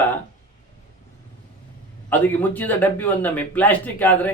ಅದಕ್ಕೆ ಮುಚ್ಚಿದ ಡಬ್ಬಿ ಒಂದೊಮ್ಮೆ ಪ್ಲಾಸ್ಟಿಕ್ ಆದರೆ,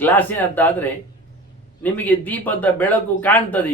ಗ್ಲಾಸಿನದ್ದಾದರೆ ನಿಮಗೆ ದೀಪದ ಬೆಳಕು ಕಾಣ್ತದೆ.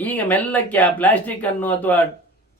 ಈಗ ಮೆಲ್ಲಕ್ಕೆ ಆ ಪ್ಲಾಸ್ಟಿಕ್ ಅನ್ನು ಅಥವಾ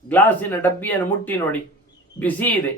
ಗ್ಲಾಸಿನ ಡಬ್ಬಿಯನ್ನು ಮುಟ್ಟಿ ನೋಡಿ, ಬಿಸಿ ಇದೆ.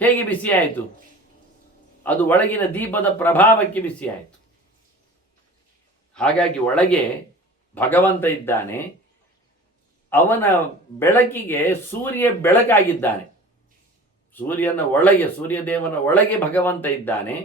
ಹೇಗೆ ಬಿಸಿ ಆಯಿತು? ಅದು ಒಳಗಿನ ದೀಪದ ಪ್ರಭಾವಕ್ಕೆ ಬಿಸಿ ಆಯಿತು. ಹಾಗಾಗಿ ಒಳಗೆ ಭಗವಂತ ಇದ್ದಾನೆ. ಅವನ ಬೆಳಕಿಗೆ ಸೂರ್ಯ ಬೆಳಕಾಗಿದ್ದಾನೆ. ಸೂರ್ಯನ ಒಳಗೆ, ಸೂರ್ಯದೇವನ ಒಳಗೆ ಭಗವಂತ ಇದ್ದಾನೆ.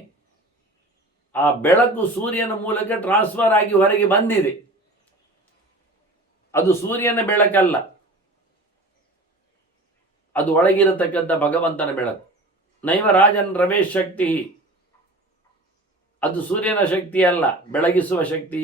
ಆ ಬೆಳಕು ಸೂರ್ಯನ ಮೂಲಕ ಟ್ರಾನ್ಸ್ಫರ್ ಆಗಿ ಹೊರಗೆ ಬಂದಿದೆ. ಅದು ಸೂರ್ಯನ ಬೆಳಕಲ್ಲ, ಅದು ಒಳಗಿರತಕ್ಕಂಥ ಭಗವಂತನ ಬೆಳಕು. ನೈವ ರಾಜನ್ ರಮೇಶ್ ಶಕ್ತಿ, ಅದು ಸೂರ್ಯನ ಶಕ್ತಿ ಅಲ್ಲ. ಬೆಳಗಿಸುವ ಶಕ್ತಿ,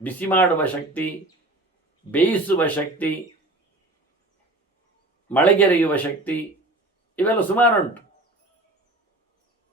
ಬಿಸಿ ಮಾಡುವ ಶಕ್ತಿ, ಬೇಯಿಸುವ ಶಕ್ತಿ, ಮಳೆಗೆರೆಯುವ ಶಕ್ತಿ, ಇವೆಲ್ಲ ಸುಮಾರುಂಟು.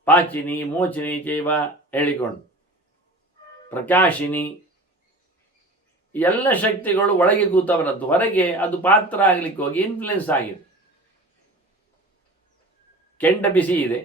ಪಾಚಿನಿ ಮೋಚಿನಿ ಚೈವ ಹೇಳಿಕೊಂಡು, ಪ್ರಕಾಶಿನಿ, ಎಲ್ಲ ಶಕ್ತಿಗಳು ಒಳಗೆ ಕೂತವರದ್ದು. ಹೊರಗೆ ಅದು ಪಾತ್ರ ಆಗಲಿಕ್ಕೆ ಹೋಗಿ ಇನ್ಫ್ಲುಯೆನ್ಸ್ ಆಗಿದೆ. ಕೆಂಡ ಬಿಸಿ ಇದೆ,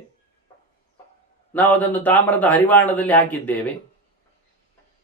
ನಾವು ಅದನ್ನು ತಾಮ್ರದ ಹರಿವಾಣದಲ್ಲಿ ಹಾಕಿದ್ದೇವೆ.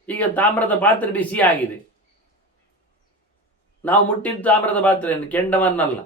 ಈಗ ತಾಮ್ರದ ಪಾತ್ರೆ ಬಿಸಿ ಆಗಿದೆ. ನಾವು ಮುಟ್ಟಿದ ತಾಮ್ರದ ಪಾತ್ರೆಯನ್ನು, ಕೆಂಡವನ್ನಲ್ಲ.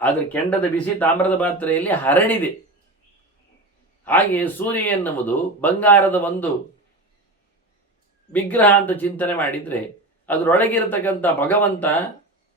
ಆದರೆ ಕೆಂಡದ ಬಿಸಿ ತಾಮ್ರದ ಪಾತ್ರೆಯಲ್ಲಿ ಹರಡಿದೆ. ಹಾಗೆ ಸೂರ್ಯ ಎನ್ನುವುದು ಬಂಗಾರದ ಒಂದು ವಿಗ್ರಹ ಅಂತ ಚಿಂತನೆ ಮಾಡಿದರೆ, ಅದರೊಳಗಿರತಕ್ಕಂಥ ಭಗವಂತ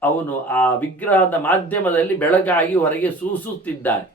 ಅವನು ಆ ವಿಗ್ರಹದ ಮಾಧ್ಯಮದಲ್ಲಿ ಬೆಳಕಾಗಿ ಹೊರಗೆ ಸೂಸುತ್ತಿದ್ದಾನೆ.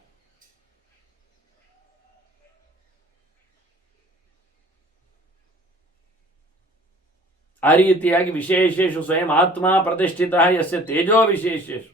ಆ ರೀತಿಯಾಗಿ ವಿಶೇಷೇಷು ಸ್ವಯಂ ಆತ್ಮ ಪ್ರತಿಷ್ಠಿತ ಯಸ್ಯ ತೇಜೋ ವಿಶೇಷೇಷು.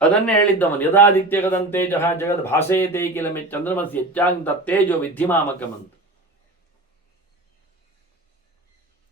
ಅದನ್ನೇ ಹೇಳಿದ್ದವನು. ಯದಾದಿತ್ಯಗದಂತೆ ಜಗದ್ ಭಾಸೇತೆ ಕಿಲಮೆ ಚಂದ್ರಮಸ್ ಹೆಚ್ಚಾಂತ ತೇಜೋ ವಿದ್ಧಿಮಾಮಕಮಂತ.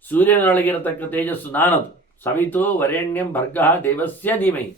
ಸೂರ್ಯನೊಳಗಿರತಕ್ಕ ತೇಜಸ್ಸು ನಾನದು. ಸವಿತು ವರೇಣ್ಯಂ ಭರ್ಗಃ ದೇವಸ್ಯ ಧೀಮಹಿ.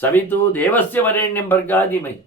ಸವಿತು ದೇವಸ್ಯ ವರೇಣ್ಯಂ ಭರ್ಗಃ ಧೀಮಹಿ.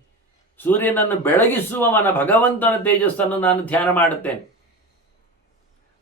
ಸೂರ್ಯನನ್ನು ಬೆಳಗಿಸುವವನ ಭಗವಂತನ ತೇಜಸ್ಸನ್ನು ನಾನು ಧ್ಯಾನ ಮಾಡುತ್ತೇನೆ.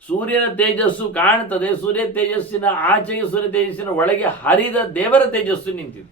ಸೂರ್ಯನ ತೇಜಸ್ಸು ಕಾಣ್ತದೆ, ಸೂರ್ಯ ತೇಜಸ್ಸಿನ ಆಚೆಗೆ ಸೂರ್ಯ ತೇಜಸ್ಸಿನ ಒಳಗೆ ಹರಿದ ದೇವರ ತೇಜಸ್ಸು ನಿಂತಿದೆ.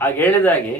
ಹಾಗೆ ಹೇಳಿದಾಗೆ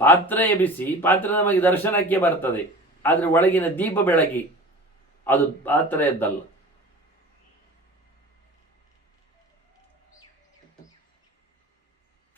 ಪಾತ್ರೆ ಬಿಸಿ, ಪಾತ್ರೆ ನಮಗೆ ದರ್ಶನಕ್ಕೆ ಬರ್ತದೆ, ಆದರೆ ಒಳಗಿನ ದೀಪ ಬೆಳಗಿ ಅದು ಪಾತ್ರೆಯದ್ದಲ್ಲ.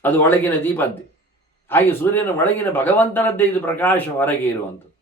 ಅದು ಒಳಗಿನ ದೀಪದ್ದೇ. ಹಾಗೆ ಸೂರ್ಯನ ಒಳಗಿನ ಭಗವಂತನದ್ದೇ ಇದು ಪ್ರಕಾಶ ಹೊರಗೆ ಇರುವಂಥದ್ದು.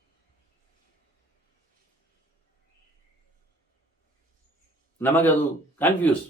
ನಮಗದು ಕನ್ಫ್ಯೂಸ್,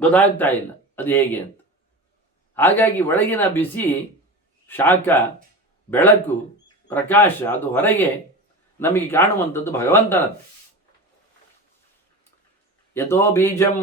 ಗೊತ್ತಾಗ್ತಾ ಇಲ್ಲ ಅದು ಹೇಗೆ ಅಂತ. ಹಾಗಾಗಿ ಒಳಗಿನ ಬಿಸಿ, ಶಾಖ, ಬೆಳಕು, ಪ್ರಕಾಶ ಅದು ಹೊರಗೆ ನಮಗೆ ಕಾಣುವಂಥದ್ದು ಭಗವಂತನದ್ದು. ಯಥೋ ಬೀಜಂ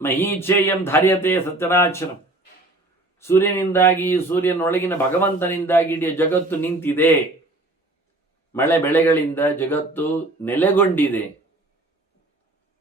ಮಹೀಚೇಯಂ ಧಾರ್ಯತೆ ಸತ್ಯನಾಚನಂ. ಸೂರ್ಯನಿಂದಾಗಿ, ಸೂರ್ಯನೊಳಗಿನ ಭಗವಂತನಿಂದಾಗಿ ಇಡೀ ಜಗತ್ತು ನಿಂತಿದೆ. ಮಳೆ ಬೆಳೆಗಳಿಂದ ಜಗತ್ತು ನೆಲೆಗೊಂಡಿದೆ.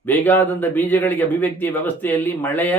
ಬೇಕಾದಂಥ ಬೀಜಗಳಿಗೆ ಅಭಿವ್ಯಕ್ತಿಯ ವ್ಯವಸ್ಥೆಯಲ್ಲಿ ಮಳೆಯ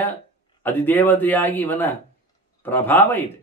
ಅಧಿದೇವತೆಯಾಗಿ ಇವನ ಪ್ರಭಾವ ಇದೆ.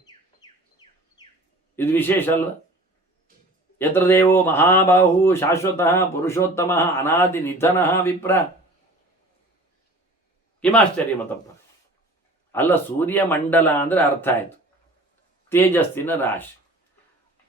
ಇದು ವಿಶೇಷ ಅಲ್ವ. ಯತ್ರ ದೇವೋ ಮಹಾಬಾಹು ಶಾಶ್ವತಃ ಪುರುಷೋತ್ತಮ ಅನಾದಿ ನಿಧನಃ ವಿಪ್ರ. ಕಿಮಾಶ್ಚರ್ಯ ಮತಪ್ಪ. ಅಲ್ಲ, ಸೂರ್ಯಮಂಡಲ ಅಂದರೆ ಅರ್ಥ ಆಯಿತು, ತೇಜಸ್ಸಿನ ರಾಶಿ,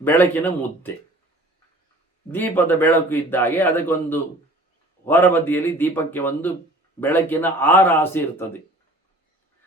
ಬೆಳಕಿನ ಮುದ್ದೆ. ದೀಪದ ಬೆಳಕು ಇದ್ದಾಗೆ ಅದಕ್ಕೊಂದು ಹೊರಬದಿಯಲ್ಲಿ ದೀಪಕ್ಕೆ ಒಂದು ಬೆಳಕಿನ ಆರಾಸಿ ಇರ್ತದೆ.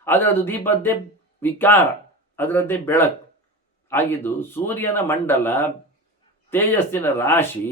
ಆದರೆ ಅದು ದೀಪದ್ದೇ ವಿಕಾರ, ಅದರದ್ದೇ ಬೆಳಕು ಆಗಿದ್ದು ಸೂರ್ಯನ ಮಂಡಲ, ತೇಜಸ್ಸಿನ ರಾಶಿ,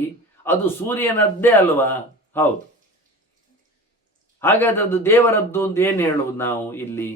ಅದು ಸೂರ್ಯನದ್ದೇ ಅಲ್ವಾ? ಹೌದು. ಹಾಗಾದ್ರೆ ಅದು ದೇವರದ್ದು ಅಂತ ಏನು ಹೇಳುವುದು ನಾವು ಇಲ್ಲಿ?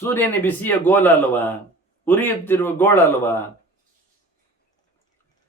ಸೂರ್ಯನ ಬಿಸಿಯ ಗೋಲ ಅಲ್ವಾ, ಉರಿಯುತ್ತಿರುವ ಗೋಳಲ್ವಾ?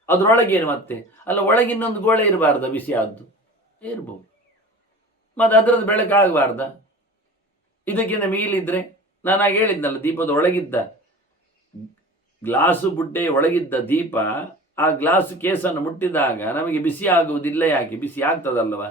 ಅದರೊಳಗೇನು ಮತ್ತೆ ಅಲ್ಲ, ಒಳಗಿನ್ನೊಂದು ಗೋಳೆ ಇರಬಾರ್ದ? ಬಿಸಿ ಆದ್ದು ಇರ್ಬೋದು, ಮತ್ತೆ ಅದರದ್ದು ಬೆಳಕಾಗಬಾರ್ದ? ಇದಕ್ಕಿಂತ ಮೀಲಿದ್ರೆ, ನಾನು ಆಗ ಹೇಳಿದ್ನಲ್ಲ, ದೀಪದ ಒಳಗಿದ್ದ ಗ್ಲಾಸು ಬುಡ್ಡೆ ಒಳಗಿದ್ದ ದೀಪ ಆ ಗ್ಲಾಸ್ ಕೇಸನ್ನು ಮುಟ್ಟಿದಾಗ ನಮಗೆ ಬಿಸಿ ಆಗುವುದಿಲ್ಲ. ಯಾಕೆ? ಬಿಸಿ ಆಗ್ತದಲ್ವ.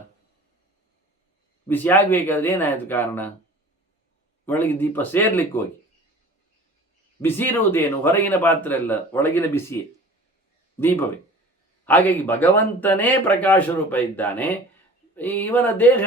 ಬಿಸಿ ಆಗಬೇಕಾದ್ರೆ ಏನಾಯಿತು ಕಾರಣ? ಒಳಗೆ ದೀಪ ಸೇರ್ಲಿಕ್ಕೆ ಹೋಗಿ. ಬಿಸಿ ಇರುವುದೇನು? ಹೊರಗಿನ ಪಾತ್ರೆ ಅಲ್ಲ, ಒಳಗಿನ ಬಿಸಿಯೇ, ದೀಪವೇ. ಹಾಗಾಗಿ ಭಗವಂತನೇ ಪ್ರಕಾಶ ರೂಪ ಇದ್ದಾನೆ. ಇವನ ದೇಹ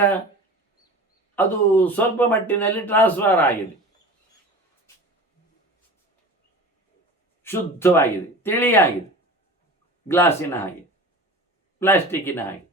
ಅದು ಸ್ವಲ್ಪ ಮಟ್ಟಿನಲ್ಲಿ ಟ್ರಾನ್ಸ್ಫರ್ ಆಗಿದೆ, ಶುದ್ಧವಾಗಿದೆ, ತಿಳಿಯಾಗಿದೆ, ಗ್ಲಾಸಿನ ಹಾಗೆ, ಪ್ಲಾಸ್ಟಿಕ್ಕಿನ ಹಾಗೆ.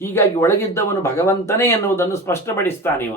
ಹೀಗಾಗಿ ಒಳಗಿದ್ದವನು ಭಗವಂತನೇ ಎನ್ನುವುದನ್ನು ಸ್ಪಷ್ಟಪಡಿಸ್ತಾನಿವ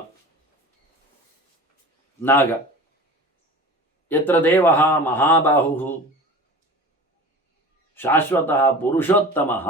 ನಾಗ. ಯತ್ರ ದೇವಃ ಮಹಾಬಾಹು ಶಾಶ್ವತಃ ಪುರುಷೋತ್ತಮಃ.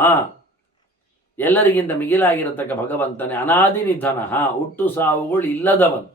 ಎಲ್ಲರಿಗಿಂತ ಮಿಗಿಲಾಗಿರತಕ್ಕ ಭಗವಂತನೇ ಅನಾದಿ ನಿಧನಃ, ಹುಟ್ಟು ಸಾವುಗಳು ಇಲ್ಲದವನು.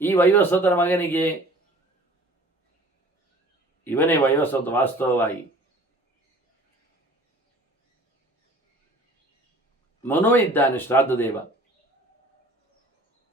ಈ ವೈವಸ್ವತರ ಮಗನಿಗೆ ಇವನೇ ವೈವಸ್ವತ ವಾಸ್ತವವಾಗಿ. ಮನು ಇದ್ದಾನೆ ಶ್ರಾದ್ದದೇವ,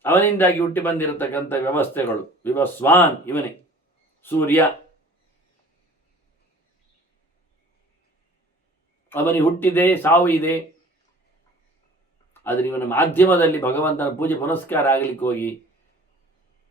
ಅವನಿಂದಾಗಿ ಹುಟ್ಟಿ ಬಂದಿರತಕ್ಕಂಥ ವ್ಯವಸ್ಥೆಗಳು, ವಿವಸ್ವಾನ್ ಇವನೇ. ಸೂರ್ಯ ಅವನಿಗೆ ಹುಟ್ಟಿದೆ, ಸಾವು ಇದೆ. ಆದರೆ ಇವನ ಮಾಧ್ಯಮದಲ್ಲಿ ಭಗವಂತನ ಪೂಜೆ ಪುನಸ್ಕಾರ ಆಗಲಿಕ್ಕೆ ಹೋಗಿ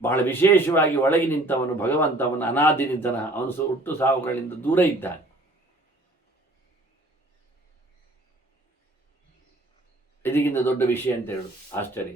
ಬಹಳ ವಿಶೇಷವಾಗಿ ಒಳಗೆ ನಿಂತವನು ಭಗವಂತ. ಅವನ ಅನಾದಿ ನಿಂತನ, ಅವನು ಹುಟ್ಟು ಸಾವುಗಳಿಂದ ದೂರ ಇದ್ದಾನೆ. ಇದಕ್ಕಿಂತ ದೊಡ್ಡ ವಿಷಯ ಅಂತ ಹೇಳುದು ಆಶ್ಚರ್ಯ.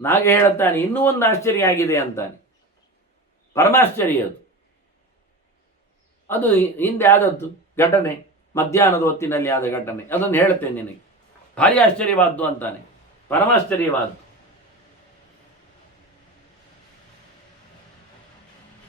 ನಾಗ ಹೇಳುತ್ತಾನೆ ಇನ್ನೂ ಒಂದು ಆಶ್ಚರ್ಯ ಆಗಿದೆ ಅಂತಾನೆ. ಪರಮಾಶ್ಚರ್ಯ ಅದು. ಅದು ಹಿಂದೆ ಆದದ್ದು ಘಟನೆ, ಮಧ್ಯಾಹ್ನದ ಹೊತ್ತಿನಲ್ಲಿ ಆದ ಘಟನೆ. ಅದನ್ನು ಹೇಳ್ತೇನೆ ನಿನಗೆ. ಭಾರಿ ಆಶ್ಚರ್ಯವಾದ್ದು ಅಂತಾನೆ, ಪರಮಾಶ್ಚರ್ಯವಾದ್ದು.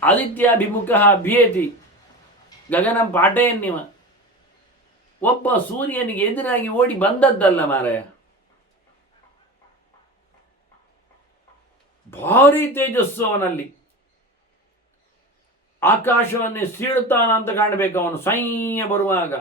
ಆದಿತ್ಯಾಭಿಮುಖ ಅಭ್ಯೇತಿ ಗಗನಂ ಪಾಠಯನ್ನಿವ. ಒಬ್ಬ ಸೂರ್ಯನಿಗೆ ಎದುರಾಗಿ ಓಡಿ ಬಂದದ್ದಲ್ಲ ಮಾರಾಯ, ಭಾರಿ ತೇಜಸ್ಸು ಅವನಲ್ಲಿ. ಆಕಾಶವನ್ನೇ ಸೀಳುತ್ತಾನ ಅಂತ ಕಾಣಬೇಕು ಅವನು ಸೈನ್ಯ ಬರುವಾಗ.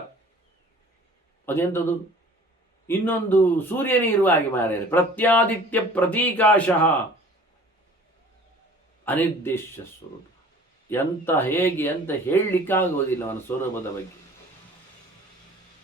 ಅದೆಂಥದ್ದು? ಇನ್ನೊಂದು ಸೂರ್ಯನೇ ಇರುವ ಹಾಗೆ ಮಾರಾಯ. ಪ್ರತ್ಯಾದಿತ್ಯ ಪ್ರತೀಕಾಶಃ, ಅನಿರ್ದೇಶ್ಯ ಸ್ವರೂಪ. ಎಂತ ಹೇಗೆ ಅಂತ ಹೇಳಲಿಕ್ಕಾಗುವುದಿಲ್ಲ ಅವನ ಸ್ವರೂಪದ ಬಗ್ಗೆ.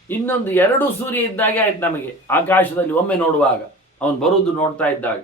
ಇನ್ನೊಂದು 2 ಸೂರ್ಯ ಇದ್ದಾಗೆ ಆಯ್ತು ನಮಗೆ ಆಕಾಶದಲ್ಲಿ ಒಮ್ಮೆ ನೋಡುವಾಗ, ಅವನು ಬರುವುದು ನೋಡ್ತಾ ಇದ್ದಾಗ.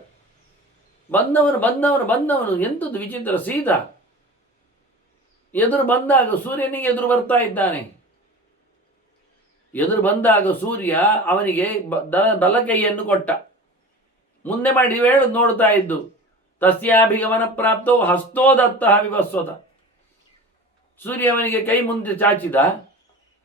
ಬಂದವನು ಎಂಥದ್ದು ವಿಚಿತ್ರ, ಸೀದಾ ಎದುರು ಬಂದಾಗ ಸೂರ್ಯನಿಗೆ ಎದುರು ಬರ್ತಾ ಇದ್ದಾನೆ. ಎದುರು ಬಂದಾಗ ಸೂರ್ಯ ಅವನಿಗೆ ಬಲಕೈಯನ್ನು ಕೊಟ್ಟ. ಮುಂದೆ ಮಾಡಿ ಹೇಳುದು ನೋಡ್ತಾ ಇದ್ದು, ತಸ್ಯಾಭಿಗಮನ ಪ್ರಾಪ್ತೋ ಹಸ್ತೋದತ್ತ ವಿವಸ್ವತ. ಸೂರ್ಯ ಅವನಿಗೆ ಕೈ ಮುಂದೆ ಚಾಚಿದ,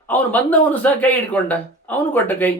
ಅವನು ಬಂದವನು ಸಹ ಕೈ ಹಿಡ್ಕೊಂಡ, ಅವನು ಕೊಟ್ಟ ಕೈ.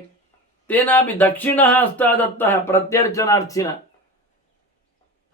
ತೇನಾಪಿ ದಕ್ಷಿಣ ಹಸ್ತಾದತ್ತ ಪ್ರತ್ಯರ್ಚನಾರ್ಚಿನ.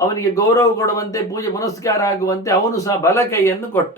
ಅವನಿಗೆ ಗೌರವ ಕೊಡುವಂತೆ, ಪೂಜೆ ಪುನಸ್ಕಾರ ಆಗುವಂತೆ ಅವನು ಸಹ ಬಲ ಕೈಯನ್ನು ಕೊಟ್ಟ.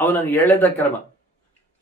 ಅವನನ್ನು ಎಳೆದ ಕ್ರಮ,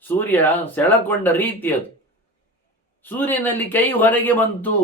ಸೂರ್ಯ ಸೆಳೆಕೊಂಡ ರೀತಿ ಅದು. ಸೂರ್ಯನಲ್ಲಿ ಕೈ ಹೊರಗೆ ಬಂತು,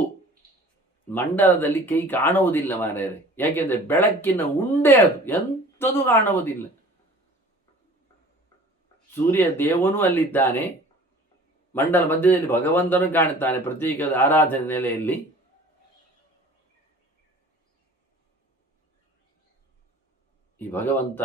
ಮಂಡಲದಲ್ಲಿ ಕೈ ಕಾಣುವುದಿಲ್ಲ ಮಾರ್ಯಾರೆ. ಯಾಕೆಂದ್ರೆ ಬೆಳಕಿನ ಉಂಡೆ ಅದು, ಎಂಥದೂ ಕಾಣುವುದಿಲ್ಲ. ಸೂರ್ಯ ದೇವನೂ ಅಲ್ಲಿದ್ದಾನೆ, ಮಂಡಲ ಮಧ್ಯದಲ್ಲಿ ಭಗವಂತನು ಕಾಣುತ್ತಾನೆ ಪ್ರತೀಕದ ಆರಾಧನೆ ನೆಲೆಯಲ್ಲಿ. ಈ ಭಗವಂತ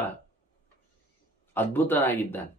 ಅದ್ಭುತನಾಗಿದ್ದಾನೆ.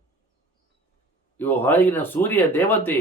ಇವ ಹೊರಗಿನ ಸೂರ್ಯ ದೇವತೆ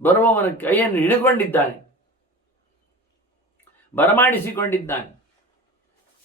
ಬರುವವನ ಕೈಯನ್ನು ಹಿಡಿಕೊಂಡಿದ್ದಾನೆ, ಬರಮಾಡಿಸಿಕೊಂಡಿದ್ದಾನೆ.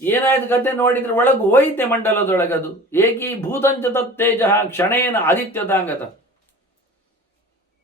ಏನಾಯ್ತು ಕತೆ ನೋಡಿದ್ರೆ ಒಳಗು ಹೋಯಿತೆ ಮಂಡಲದೊಳಗದು. ಏಕೀಭೂತಂಚ ತತ್ತೇಜ ಕ್ಷಣೇನ ಆದಿತ್ಯತಾಂಗತ.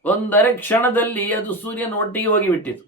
ಒಂದರೆ ಕ್ಷಣದಲ್ಲಿ ಅದು ಸೂರ್ಯನ ಒಟ್ಟಿಗೆ ಹೋಗಿಬಿಟ್ಟಿತು.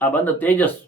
ಆ ಬಂದ ತೇಜಸ್ಸು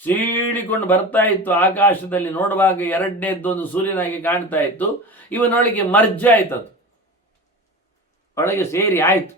ಸೀಳಿಕೊಂಡು ಬರ್ತಾ ಇತ್ತು ಆಕಾಶದಲ್ಲಿ. ನೋಡುವಾಗ 2ನೇದ್ದೊಂದು ಸೂರ್ಯನಾಗಿ ಕಾಣ್ತಾ ಇತ್ತು. ಇವನೊಳಗೆ ಮರ್ಜ್ ಆಯ್ತು, ಅದು ಒಳಗೆ ಸೇರಿ ಆಯ್ತು.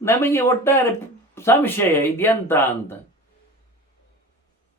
ನಮಗೆ ಒಟ್ಟಾರೆ ಸಂಶಯ ಇದೆಂತ ಅಂತ.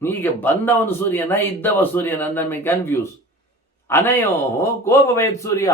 ಹೀಗೆ ಬಂದವನು ಸೂರ್ಯನ, ಇದ್ದವ ಸೂರ್ಯನ, ನಮಗೆ ಕನ್ಫ್ಯೂಸ್. ಅನಯೋ ಕೋಪವೇತ್ ಸೂರ್ಯ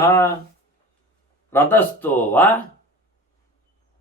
ರಥಸ್ಥೋವ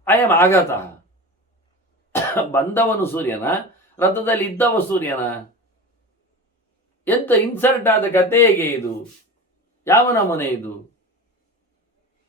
ಅಯಂ ಆಗತಃ. ಬಂದವನು ಸೂರ್ಯನ, ರಥದಲ್ಲಿ ಇದ್ದವ ಸೂರ್ಯನ. ಎಂತ ಇನ್ಸರ್ಟ್ ಆದ ಕತೆ ಹೇಗೆ ಇದು? ಯಾವ ನಮೂನೆ ಇದು?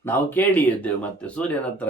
ನಾವು ಕೇಳಿ ಇದ್ದೇವೆ ಮತ್ತೆ ಸೂರ್ಯನ ಹತ್ರ.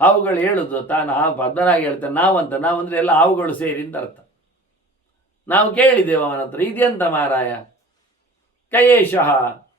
ಹಾವುಗಳು ಹೇಳುದು ತಾನು ಪದ್ಮನಾಗಿ ಹೇಳ್ತಾನೆ, ನಾವಂದ್ರೆ ಎಲ್ಲ ಹಾವುಗಳು ಸೇರಿ ಅಂತ ಅರ್ಥ. ನಾವು ಕೇಳಿದ್ದೇವೆ ಅವನ ಹತ್ರ, ಇದೆಂತ ಮಾರಾಯ ಕಯೇಶಃ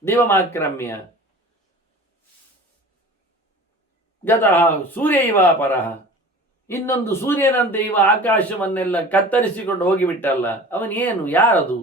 ದಿವಮಾಕ್ರಮ್ಯ ಗತಃ ಸೂರ್ಯ ಇವ ಪರಃ. ಇನ್ನೊಂದು ಸೂರ್ಯನಂತೆ ಇವ ಆಕಾಶವನ್ನೆಲ್ಲ ಕತ್ತರಿಸಿಕೊಂಡು ಹೋಗಿಬಿಟ್ಟಲ್ಲ, ಅವನೇನು, ಯಾರದು,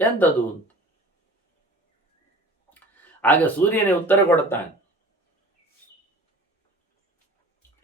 ಎಂಥದು ಅಂತ. ಆಗ ಸೂರ್ಯನೇ ಉತ್ತರ ಕೊಡುತ್ತಾನೆ,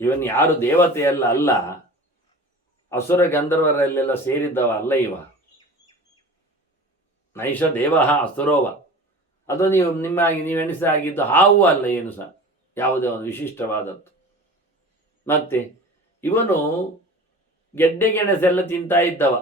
ಇವನ್ ಯಾರು ದೇವತೆಯಲ್ಲ, ಅಲ್ಲ ಅಸುರ ಗಂಧರ್ವರಲ್ಲೆಲ್ಲ ಸೇರಿದ್ದವ ಅಲ್ಲ ಇವ. ನೈಷ ದೇವ ಅಸುರೋವ. ಅದು ನೀವು ಎಣಿಸಾಗಿದ್ದು ಹಾವು ಅಲ್ಲ, ಏನು ಸಹ ಯಾವುದೇ ಒಂದು ವಿಶಿಷ್ಟವಾದದ್ದು. ಮತ್ತೆ ಇವನು ಗೆಡ್ಡೆ ಗೆಣಸೆಲ್ಲ ತಿಂತಾ ಇದ್ದವ.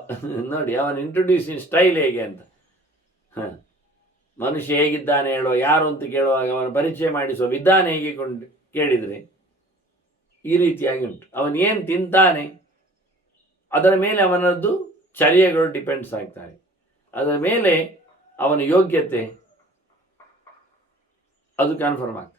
ನೋಡಿ ಅವನ ಇಂಟ್ರೊಡ್ಯೂಸಿಂಗ್ ಸ್ಟೈಲ್ ಹೇಗೆ ಅಂತ. ಮನುಷ್ಯ ಹೇಗಿದ್ದಾನೆ ಹೇಳುವ, ಯಾರು ಅಂತ ಕೇಳುವಾಗ ಅವನ ಪರಿಚಯ ಮಾಡಿಸುವ ವಿಧಾನ ಹೇಗೆ ಕೇಳಿದರೆ ಈ ರೀತಿಯಾಗಿ ಉಂಟು. ಅವನೇನು ತಿಂತಾನೆ ಅದರ ಮೇಲೆ ಅವನದ್ದು ಚರ್ಯಗಳು ಡಿಪೆಂಡ್ಸ್ ಆಗ್ತಾರೆ. ಅದರ ಮೇಲೆ ಅವನ ಯೋಗ್ಯತೆ ಅದು ಕನ್ಫರ್ಮ್ ಆಗ್ತದೆ.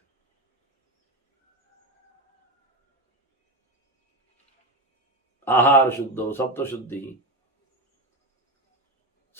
ಆಹಾರ ಶುದ್ಧವು ಸತ್ವಶುದ್ಧಿ,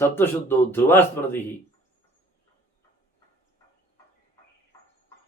ಸತ್ವಶುದ್ಧವು ಧ್ರುವಾಸ್ಮೃತಿ.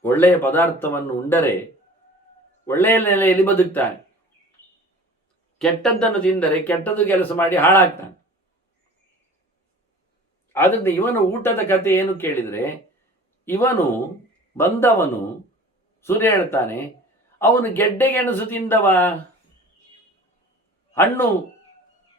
ಒಳ್ಳೆಯ ಪದಾರ್ಥವನ್ನು ಉಂಡರೆ ಒಳ್ಳೆಯ ನೆಲೆಯಲ್ಲಿ ಬದುಕ್ತಾನೆ. ಕೆಟ್ಟದ್ದನ್ನು ತಿಂದರೆ ಕೆಟ್ಟದ್ದು ಕೆಲಸ ಮಾಡಿ ಹಾಳಾಗ್ತಾನೆ. ಆದ್ದರಿಂದ ಇವನು ಊಟದ ಕಥೆ ಏನು ಕೇಳಿದರೆ, ಇವನು ಬಂದವನು ಸೂರ್ಯ ಹೇಳ್ತಾನೆ, ಅವನು ಗೆಡ್ಡೆ ಗೆಣಸು ತಿಂದವ, ಹಣ್ಣು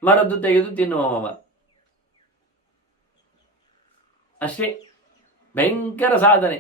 ಮರದ್ದು ತೆಗೆದು ತಿನ್ನುವವ ಅಷ್ಟೇ. ಭಯಂಕರ ಸಾಧನೆ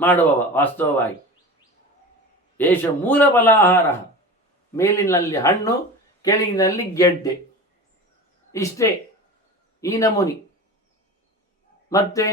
ಮಾಡುವವ ವಾಸ್ತವವಾಗಿ. ದೇಶ ಮೂಲ ಫಲಾಹಾರ, ಮೇಲಿನಲ್ಲಿ ಹಣ್ಣು, ಕೆಳಗಿನಲ್ಲಿ ಗೆಡ್ಡೆ, ಇಷ್ಟೇ ಈ ನಮೂನಿ. ಮತ್ತೆ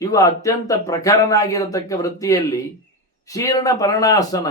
ಇವ ಅತ್ಯಂತ ಪ್ರಖರನಾಗಿರತಕ್ಕ ವೃತ್ತಿಯಲ್ಲಿ ಶೀರ್ಣ ಪರ್ಣಾಸನ,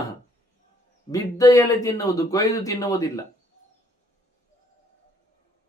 ಬಿದ್ದ ಎಲೆ ತಿನ್ನುವುದು, ಕೊಯ್ದು ತಿನ್ನುವುದಿಲ್ಲ.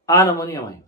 ಆ ನಮೂನಿಯ ಮಹಿಮೆ.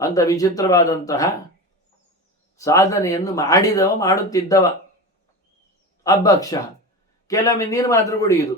ಅಂತ ವಿಚಿತ್ರವಾದಂತಹ ಸಾಧನೆಯನ್ನು ಮಾಡಿದವ, ಮಾಡುತ್ತಿದ್ದವ. ಅಭಕ್ಷ, ಕೆಲವೊಮ್ಮೆ ನೀರು ಮಾತ್ರ ಕುಡಿಯುವುದು.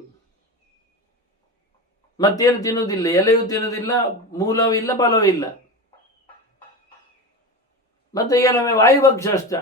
ಮತ್ತೇನು ತಿನ್ನುವುದಿಲ್ಲ, ಎಲೆಯೂ ತಿನ್ನುವುದಿಲ್ಲ, ಮೂಲವೂ ಇಲ್ಲ, ಫಲವೂ ಇಲ್ಲ. ಮತ್ತೆ ಏನೊಮ್ಮೆ ವಾಯುಭಕ್ಷ ಅಷ್ಟ,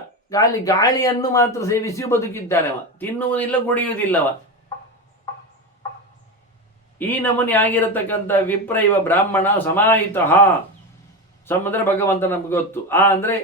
ಗಾಳಿಯನ್ನು ಮಾತ್ರ ಸೇವಿಸಿ ಬದುಕಿದ್ದಾನವ, ತಿನ್ನುವುದಿಲ್ಲ, ಕುಡಿಯುವುದಿಲ್ಲವ. ಈ ನಮೂನೆ ಆಗಿರತಕ್ಕಂಥ ವಿಪ್ರ ಇವ ಬ್ರಾಹ್ಮಣ ಸಮಾಹಿತ. ಸಮುದ್ರ ಭಗವಂತ ನಮ್ಗೆ ಗೊತ್ತು. ಅಂದರೆ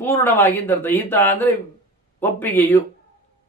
ಪೂರ್ಣವಾಗಿ ಅಂತ ಅರ್ಥ. ಹಿತ ಅಂದರೆ ಒಪ್ಪಿಗೆಯು,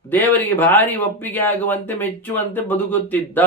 ದೇವರಿಗೆ ಭಾರಿ ಒಪ್ಪಿಗೆ ಆಗುವಂತೆ ಮೆಚ್ಚುವಂತೆ ಬದುಕುತ್ತಿದ್ದ.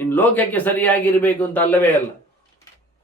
ಇನ್ನು ಲೋಕಕ್ಕೆ ಸರಿಯಾಗಿರಬೇಕು ಅಂತ ಅಲ್ಲವೇ ಅಲ್ಲ,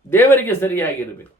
ದೇವರಿಗೆ ಸರಿಯಾಗಿರಬೇಕು.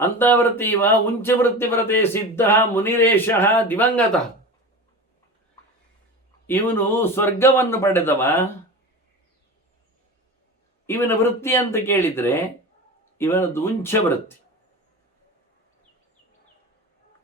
ಅಂತವೃತ್ತಿ ಇವ ಉಂಚವೃತ್ತಿ ವ್ರತೆ ಸಿದ್ಧ ಮುನಿರೇಶ ದಿವಂಗತ. ಇವನು ಸ್ವರ್ಗವನ್ನು ಪಡೆದವ. ಇವನ ವೃತ್ತಿ ಅಂತ ಕೇಳಿದರೆ ಇವನದ್ದು ಉಂಚ ವೃತ್ತಿ.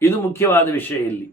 ಇದು ಮುಖ್ಯವಾದ ವಿಷಯ ಇಲ್ಲಿ.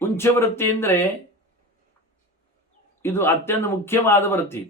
ಉಂಚ ವೃತ್ತಿ ಅಂದರೆ ಇದು ಅತ್ಯಂತ ಮುಖ್ಯವಾದ ವೃತ್ತಿ.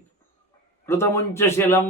ಋತಮುಂಚಶೀಲಂ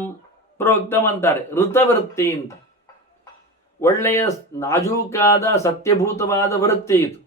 ಪ್ರೋಕ್ತಂ ಅಂತಾರೆ. ಋತವೃತ್ತಿ ಅಂತ ಒಳ್ಳೆಯ ನಾಜೂಕಾದ ಸತ್ಯಭೂತವಾದ ವೃತ್ತಿ ಇದು.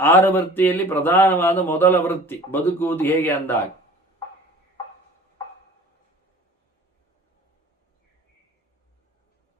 6 ವೃತ್ತಿಯಲ್ಲಿ ಪ್ರಧಾನವಾದ ಮೊದಲ ವೃತ್ತಿ ಬದುಕುವುದು ಹೇಗೆ ಅಂದಾಗ.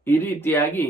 ಈ ರೀತಿಯಾಗಿ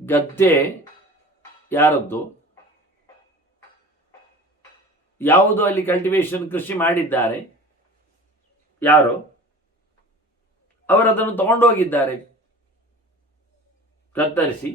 ಗದ್ದೆ ಯಾರದ್ದು, ಯಾವುದು ಅಲ್ಲಿ ಕಲ್ಟಿವೇಶನ್ ಕೃಷಿ ಮಾಡಿದ್ದಾರೆ ಯಾರೋ, ಅವರದನ್ನು ತಗೊಂಡೋಗಿದ್ದಾರೆ ಕತ್ತರಿಸಿ,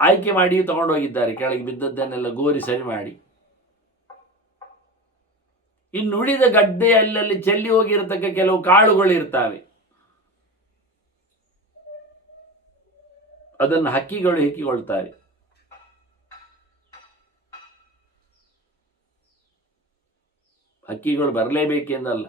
ಆಯ್ಕೆ ಮಾಡಿಯೂ ತಗೊಂಡೋಗಿದ್ದಾರೆ. ಕೆಳಗೆ ಬಿದ್ದದ್ದನ್ನೆಲ್ಲ ಗೋರಿ ಸರಿ ಮಾಡಿ. ಇನ್ನುಳಿದ ಗಡ್ಡೆ ಅಲ್ಲಲ್ಲಿ ಚೆಲ್ಲಿ ಹೋಗಿರತಕ್ಕ ಕೆಲವು ಕಾಳುಗಳು ಇರ್ತವೆ, ಅದನ್ನು ಹಕ್ಕಿಗಳು ಹೆಕ್ಕಿಕೊಳ್ತಾರೆ. ಹಕ್ಕಿಗಳು ಬರಲೇಬೇಕೆಂದಲ್ಲ,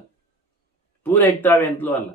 ಪೂರ ಇಕ್ತಾವೆ ಅಂತಲೂ ಅಲ್ಲ,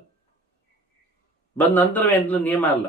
ಬಂದ ನಂತರವೇ ಅಂತಲೂ ನಿಯಮ ಅಲ್ಲ.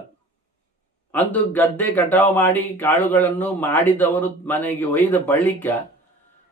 ಅಂದು ಗದ್ದೆ ಕಟಾವು ಮಾಡಿ ಕಾಳುಗಳನ್ನು ಮಾಡಿದವರು ಮನೆಗೆ ಒಯ್ದ ಬಳಿಕ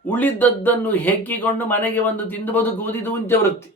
ಉಳಿದದ್ದನ್ನು ಹೆಕ್ಕಿಕೊಂಡು ಮನೆಗೆ ಒಂದು ತಿಂದು ಬದುಕುವುದು ಇದು ಉಂಚ ವೃತ್ತಿ,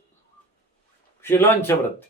ಶಿಲೋಂಚ ವೃತ್ತಿ.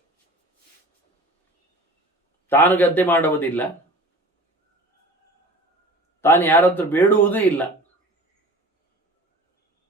ತಾನು ಗದ್ದೆ ಮಾಡುವುದಿಲ್ಲ, ತಾನು ಯಾರತ್ರ ಬೇಡುವುದೂ ಇಲ್ಲ.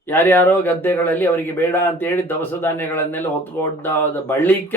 ಯಾರ್ಯಾರೋ ಗದ್ದೆಗಳಲ್ಲಿ ಅವರಿಗೆ ಬೇಡ ಅಂತೇಳಿ ದವಸ ಧಾನ್ಯಗಳನ್ನೆಲ್ಲ ಹೊತ್ಕೊಂಡಾದ ಬಳಿಕ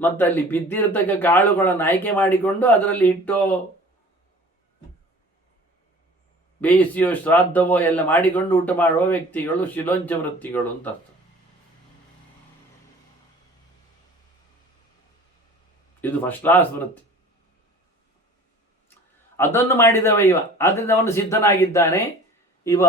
ಮತ್ತಲ್ಲಿ ಬಿದ್ದಿರತಕ್ಕ ಕಾಳುಗಳನ್ನು ಆಯ್ಕೆ ಮಾಡಿಕೊಂಡು ಅದರಲ್ಲಿ ಇಟ್ಟೋ ಬೇಯಿಸಿಯೋ ಶ್ರಾದ್ದವೋ ಎಲ್ಲ ಮಾಡಿಕೊಂಡು ಊಟ ಮಾಡುವ ವ್ಯಕ್ತಿಗಳು ಶಿಲೋಂಚ ವೃತ್ತಿಗಳು ಅಂತ ಅರ್ಥ. ಇದು ಫಸ್ಟ್ ಕ್ಲಾಸ್ ವೃತ್ತಿ. ಅದನ್ನು ಮಾಡಿದವ ಇವ, ಆದ್ರಿಂದ ಅವನು ಸಿದ್ಧನಾಗಿದ್ದಾನೆ. ಇವ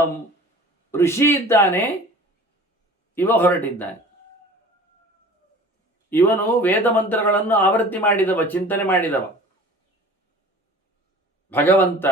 ಋಷಿ ಇದ್ದಾನೆ, ಇವ ಹೊರಟಿದ್ದಾನೆ. ಇವನು ವೇದ ಮಂತ್ರಗಳನ್ನು ಆವೃತ್ತಿ ಮಾಡಿದವ, ಚಿಂತನೆ ಮಾಡಿದವ. ಭಗವಂತ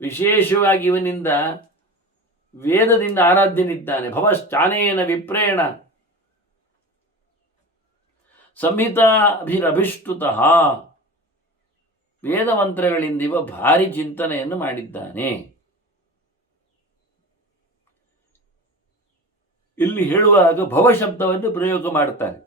ವಿಶೇಷವಾಗಿ ಇವನಿಂದ ವೇದದಿಂದ ಆರಾಧ್ಯನಿದ್ದಾನೆ. ಭವಶ್ಚಾನೇನ ವಿಪ್ರೇಣ ಸಂಹಿತಾಭಿರಭಿಷ್ಟುತಃ. ವೇದ ಮಂತ್ರಗಳಿಂದ ಇವ ಭಾರಿ ಚಿಂತನೆಯನ್ನು ಮಾಡಿದ್ದಾನೆ. ಇಲ್ಲಿ ಹೇಳುವಾಗ ಭವ ಶಬ್ದವನ್ನು ಪ್ರಯೋಗ ಮಾಡ್ತಾರೆ,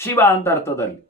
ಶಿವ ಅಂತ ಅರ್ಥದಲ್ಲಿ.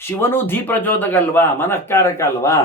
ಶಿವನು ಧೀ ಪ್ರಚೋದಕ ಅಲ್ವಾ, ಮನಃಕಾರಕ ಅಲ್ವಾ.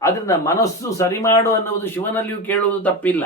ಅದರಿಂದ ಮನಸ್ಸು ಸರಿ ಮಾಡು ಅನ್ನುವುದು ಶಿವನಲ್ಲಿಯೂ ಕೇಳುವುದು ತಪ್ಪಿಲ್ಲ.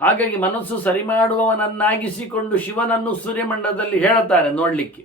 ಹಾಗಾಗಿ ಮನಸ್ಸು ಸರಿ ಮಾಡುವವನನ್ನಾಗಿಸಿಕೊಂಡು ಶಿವನನ್ನು ಸೂರ್ಯಮಂಡಲದಲ್ಲಿ ಹೇಳುತ್ತಾರೆ ನೋಡ್ಲಿಕ್ಕೆ.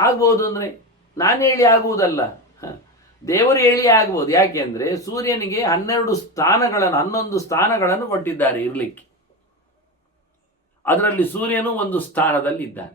ಆಗ್ಬೋದು ಅಂದ್ರೆ ನಾನು ಹೇಳಿ ಆಗುವುದಲ್ಲ, ದೇವರು ಹೇಳಿ ಆಗ್ಬೋದು. ಯಾಕೆಂದ್ರೆ ಸೂರ್ಯನಿಗೆ 11 ಸ್ಥಾನಗಳನ್ನು ಕೊಟ್ಟಿದ್ದಾರೆ ಇರಲಿಕ್ಕೆ. ಅದರಲ್ಲಿ ಸೂರ್ಯನು ಒಂದು ಸ್ಥಾನದಲ್ಲಿ ಇದ್ದಾನೆ.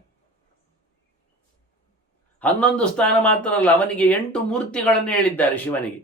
11 ಸ್ಥಾನ ಮಾತ್ರ ಅಲ್ಲ, ಅವನಿಗೆ 8 ಮೂರ್ತಿಗಳನ್ನು ಹೇಳಿದ್ದಾರೆ ಶಿವನಿಗೆ.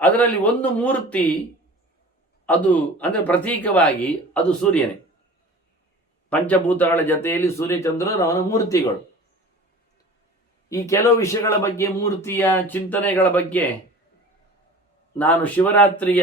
ಅದರಲ್ಲಿ ಒಂದು ಮೂರ್ತಿ ಅದು ಅಂದರೆ ಪ್ರತೀಕವಾಗಿ ಅದು ಸೂರ್ಯನೇ. ಪಂಚಭೂತಗಳ ಜೊತೆಯಲ್ಲಿ ಸೂರ್ಯಚಂದ್ರರು ಅವನ ಮೂರ್ತಿಗಳು. ಈ ಕೆಲವು ವಿಷಯಗಳ ಬಗ್ಗೆ, ಮೂರ್ತಿಯ ಚಿಂತನೆಗಳ ಬಗ್ಗೆ ನಾನು ಶಿವರಾತ್ರಿಯ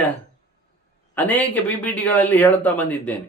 ಅನೇಕ PPTಗಳಲ್ಲಿ ಹೇಳ್ತಾ ಬಂದಿದ್ದೇನೆ.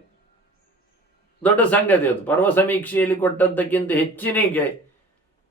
ದೊಡ್ಡ ಸಂಗತಿ ಅದು. ಪರ್ವ ಸಮೀಕ್ಷೆಯಲ್ಲಿ ಕೊಟ್ಟದ್ದಕ್ಕಿಂತ ಹೆಚ್ಚಿನಿಗೆ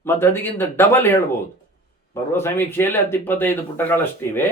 ಮತ್ತು ಅದಕ್ಕಿಂತ ಡಬಲ್ ಹೇಳ್ಬೋದು. ಪರ್ವ ಸಮೀಕ್ಷೆಯಲ್ಲಿ 10-25 ಪುಟಗಳಷ್ಟಿವೆ.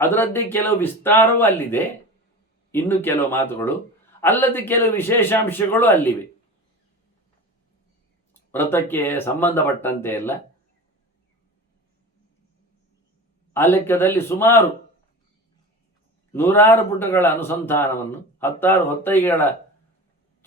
ಅದರದ್ದೇ ಕೆಲವು ವಿಸ್ತಾರವೂ ಅಲ್ಲಿದೆ, ಇನ್ನು ಕೆಲವು ಮಾತುಗಳು. ಅಲ್ಲದೆ ಕೆಲವು ವಿಶೇಷಾಂಶಗಳು ಅಲ್ಲಿವೆ. ವ್ರತಕ್ಕೆ ಸಂಬಂಧಪಟ್ಟಂತೆ ಎಲ್ಲ ಆ ಲೆಕ್ಕದಲ್ಲಿ ಸುಮಾರು 100 ಪುಟಗಳ ಅನುಸಂಧಾನವನ್ನು 10 ಹೊತ್ತೈಗಳ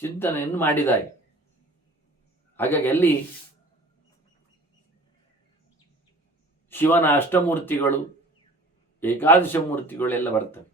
ಚಿಂತನೆಯನ್ನು ಮಾಡಿದಾಗೆ. ಹಾಗಾಗಿ ಅಲ್ಲಿ ಶಿವನ ಅಷ್ಟಮೂರ್ತಿಗಳು, ಏಕಾದಶ ಮೂರ್ತಿಗಳೆಲ್ಲ ಬರ್ತವೆ.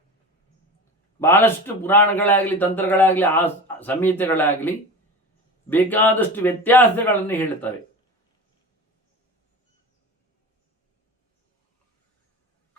ಬಹಳಷ್ಟು ಪುರಾಣಗಳಾಗಲಿ, ತಂತ್ರಗಳಾಗಲಿ, ಆ ಸಂಹಿತೆಗಳಾಗಲಿ ಬೇಕಾದಷ್ಟು ವ್ಯತ್ಯಾಸಗಳನ್ನು ಹೇಳ್ತವೆ.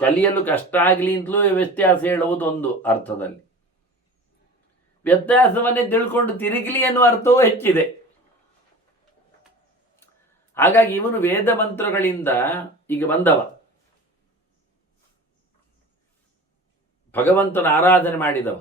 ಕಲಿಯಲು ಕಷ್ಟ ಆಗಲಿ ಅಂತಲೂ ವ್ಯತ್ಯಾಸ ಹೇಳುವುದು ಒಂದು ಅರ್ಥದಲ್ಲಿ, ವ್ಯತ್ಯಾಸವನ್ನೇ ತಿಳ್ಕೊಂಡು ತಿರುಗಲಿ ಎನ್ನುವ ಅರ್ಥವೂ ಹೆಚ್ಚಿದೆ. ಹಾಗಾಗಿ ಇವನು ವೇದ ಮಂತ್ರಗಳಿಂದ ಈಗ ಬಂದವ, ಭಗವಂತನ ಆರಾಧನೆ ಮಾಡಿದವ,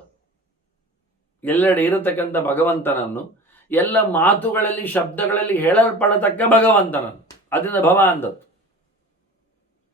ಎಲ್ಲೆಡೆ ಇರತಕ್ಕಂಥ ಭಗವಂತನನ್ನು ಎಲ್ಲ ಮಾತುಗಳಲ್ಲಿ ಶಬ್ದಗಳಲ್ಲಿ ಹೇಳಲ್ಪಡತಕ್ಕ ಭಗವಂತನನ್ನು, ಅದರಿಂದ ಭವ ಅಂದದ್ದು.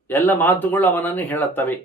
ಎಲ್ಲ ಮಾತುಗಳು ಅವನನ್ನು ಹೇಳುತ್ತವೆ,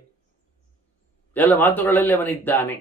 ಎಲ್ಲ ಮಾತುಗಳಲ್ಲಿ ಅವನಿದ್ದಾನೆ,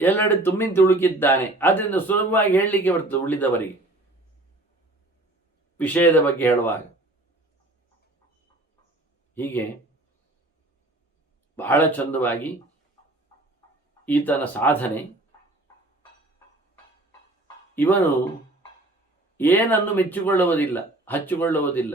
ಎಲ್ಲೆಡೆ ತುಂಬಿ ತುಳುಕಿದ್ದಾನೆ. ಆದ್ದರಿಂದ ಸುಲಭವಾಗಿ ಹೇಳಲಿಕ್ಕೆ ಬರ್ತದೆ ಉಳಿದವರಿಗೆ ವಿಷಯದ ಬಗ್ಗೆ ಹೇಳುವಾಗ. ಹೀಗೆ ಬಹಳ ಚಂದವಾಗಿ ಈತನ ಸಾಧನೆ. ಇವನು ಏನನ್ನು ಮೆಚ್ಚಿಕೊಳ್ಳುವುದಿಲ್ಲ, ಹಚ್ಚಿಕೊಳ್ಳುವುದಿಲ್ಲ,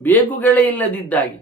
ಬೇಗುಗಳೇ ಇಲ್ಲದಿದ್ದಾಗಿ.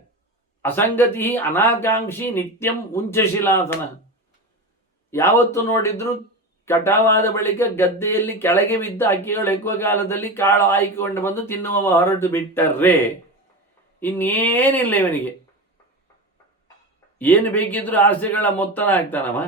ಅಸಂಗತಿ ಅನಾಕಾಂಕ್ಷಿ ನಿತ್ಯಂ ಉಂಚಶಿಲಾಸನ. ಯಾವತ್ತು ನೋಡಿದ್ರು ಕಟಾವಾದ ಬಳಿಕ ಗದ್ದೆಯಲ್ಲಿ ಕೆಳಗೆ ಬಿದ್ದ ಅಕ್ಕಿಗಳು ಎಕ್ಕುವ ಕಾಲದಲ್ಲಿ ಕಾಳು ಆಯ್ಕೊಂಡು ಬಂದು ತಿನ್ನುವ ಹೊರಟು ಬಿಟ್ಟರೆ ಇನ್ನೇನಿಲ್ಲ ಇವನಿಗೆ. ಏನು ಬೇಕಿದ್ರು ಆಸೆಗಳ ಮೊತ್ತನ ಆಗ್ತಾನವ.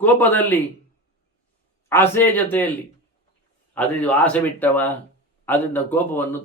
ಕೋಪದಲ್ಲಿ ಆಸೆಯ ಜೊತೆಯಲ್ಲಿ ಅದರಿಂದ ಆಸೆ ಬಿಟ್ಟವ, ಅದರಿಂದ ಕೋಪವನ್ನು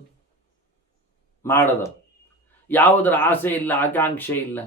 ಮಾಡದ. ಯಾವುದರ ಆಸೆ ಇಲ್ಲ, ಆಕಾಂಕ್ಷೆ ಇಲ್ಲ.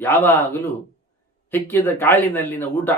ಯಾವಾಗಲೂ ಹೆಕ್ಕಿದ ಕಾಳಿನಲ್ಲಿನ ಊಟ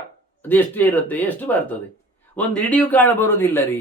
ಅದೆಷ್ಟು ಇರುತ್ತೆ, ಎಷ್ಟು ಬರ್ತದೆ? ಒಂದು ಇಡಿಯೂ ಕಾಳು ಬರುವುದಿಲ್ಲ ರೀ.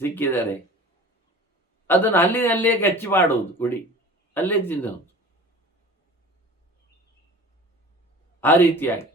ಸಿಕ್ಕಿದರೆ ಅದನ್ನು ಹಲ್ಲಿನಲ್ಲೇ ಕಚ್ಚಿ ಮಾಡುವುದು, ಉಡಿ ಅಲ್ಲೇ ತಿನ್ನುವುದು. ಆ ರೀತಿಯಾಗಿ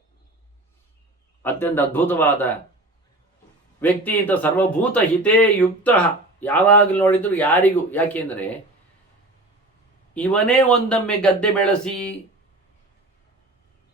ಅತ್ಯಂತ ಅದ್ಭುತವಾದ ವ್ಯಕ್ತಿ ಈತ. ಸರ್ವಭೂತ ಹಿತೇ ಯುಕ್ತ. ಯಾವಾಗಲೂ ನೋಡಿದ್ರು ಯಾರಿಗೂ, ಯಾಕೆಂದರೆ ಇವನೇ ಒಂದೊಮ್ಮೆ ಗದ್ದೆ ಬೆಳೆಸಿ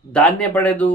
ಧಾನ್ಯ ಪಡೆದು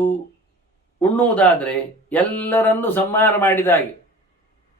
ಉಣ್ಣುವುದಾದರೆ ಎಲ್ಲರನ್ನೂ ಸಂಹಾರ ಮಾಡಿದಾಗೆ.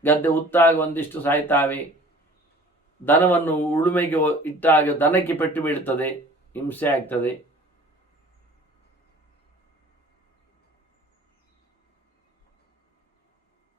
ಗದ್ದೆ ಉತ್ತಾಗ ಒಂದಿಷ್ಟು ಸಾಯ್ತಾವೆ, ದನವನ್ನು ಉಳುಮೆಗೆ ಇಟ್ಟಾಗ ದನಕ್ಕೆ ಪೆಟ್ಟು ಬೀಳ್ತದೆ, ಹಿಂಸೆ ಆಗ್ತದೆ.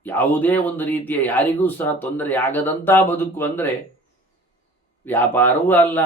ಯಾವುದೇ ಒಂದು ರೀತಿಯ ಯಾರಿಗೂ ಸಹ ತೊಂದರೆ ಆಗದಂತಹ ಬದುಕು ಅಂದರೆ ವ್ಯಾಪಾರವೂ ಅಲ್ಲ,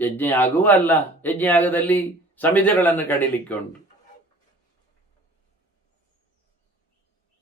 ಯಜ್ಞಯಾಗವೂ ಅಲ್ಲ. ಯಜ್ಞಯಾಗದಲ್ಲಿ ಸಮಿತಿಗಳನ್ನು ಕಡಿಲಿಕ್ಕೆ ಉಂಟು.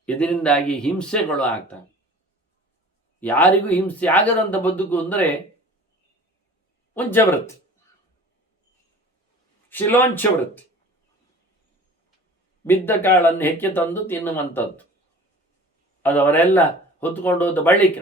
ಇದರಿಂದಾಗಿ ಹಿಂಸೆಗಳು ಆಗ್ತವೆ. ಯಾರಿಗೂ ಹಿಂಸೆ ಆಗದಂತ ಬದುಕು ಅಂದರೆ ಉಂಚವೃತ್ತಿ, ಶಿಲೋಂಚ ವೃತ್ತಿ. ಬಿದ್ದ ಕಾಳನ್ನು ಹೆಕ್ಕಿ ತಂದು ತಿನ್ನುವಂಥದ್ದು. ಅದು ಅವರೆಲ್ಲ ಹೊತ್ಕೊಂಡು ಹೋದ ಬಳಿಕ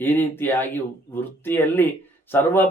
ಈ ರೀತಿಯಾಗಿ ವೃತ್ತಿಯಲ್ಲಿ ಸರ್ವ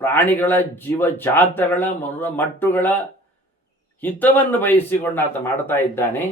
ಪ್ರಾಣಿಗಳ ಜೀವಜಾತಗಳ ಮಟ್ಟುಗಳ ಹಿತವನ್ನು ಬಯಸಿಕೊಂಡು ಆತ ಮಾಡ್ತಾ ಇದ್ದಾನೆ.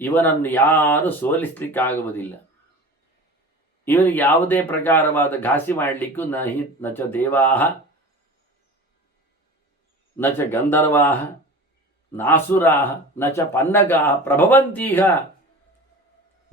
ಇವನನ್ನು ಯಾರು ಸೋಲಿಸ್ಲಿಕ್ಕಾಗುವುದಿಲ್ಲ. ಇವನಿಗೆ ಯಾವುದೇ ಪ್ರಕಾರವಾದ ಘಾಸಿ ಮಾಡಲಿಕ್ಕೂ ನಚ ದೇವಾಹ ನಚ ಗಂಧರ್ವಾಹ ನಾಸುರಾಹ ನಚ ಪನ್ನಗಾಹ ಪ್ರಭವಂತೀಹ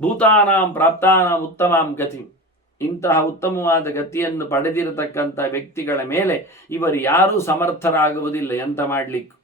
ಭೂತಾನಾಂ ಪ್ರಾಪ್ತಾನಾಂ ಉತ್ತಮಾಂ ಗತಿ. ಇಂತಹ ಉತ್ತಮವಾದ ಗತಿಯನ್ನು ಪಡೆದಿರತಕ್ಕಂಥ ವ್ಯಕ್ತಿಗಳ ಮೇಲೆ ಇವರು ಯಾರೂ ಸಮರ್ಥರಾಗುವುದಿಲ್ಲ ಎಂತ ಮಾಡಲಿಕ್ಕೂ.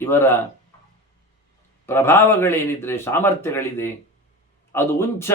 ಇವರ ಪ್ರಭಾವಗಳೇನಿದ್ರೆ, ಸಾಮರ್ಥ್ಯಗಳಿದೆ, ಅದು ಉಂಚ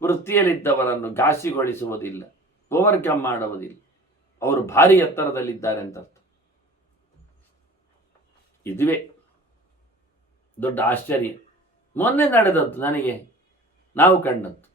ವೃತ್ತಿಯಲ್ಲಿದ್ದವರನ್ನು ಘಾಸಿಗೊಳಿಸುವುದಿಲ್ಲ, ಓವರ್ಕಮ್ ಮಾಡುವುದಿಲ್ಲ. ಅವರು ಭಾರಿ ಎತ್ತರದಲ್ಲಿದ್ದಾರೆ ಅಂತ ಅರ್ಥ. ಇದುವೇ ದೊಡ್ಡ ಆಶ್ಚರ್ಯ. ಮೊನ್ನೆ ನಡೆದದ್ದು, ನನಗೆ ನಾವು ಕಂಡದ್ದು,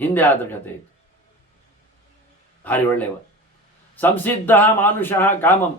ಹಿಂದೆ ಆದ ಕಥೆ ಇದು. ಭಾರಿ ಒಳ್ಳೆಯವ. ಸಂಸಿದ್ಧ ಮಾನುಷಃ ಕಾಮಂ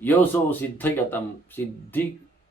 ಯೋಸೌ ಸಿದ್ಧಗತಂ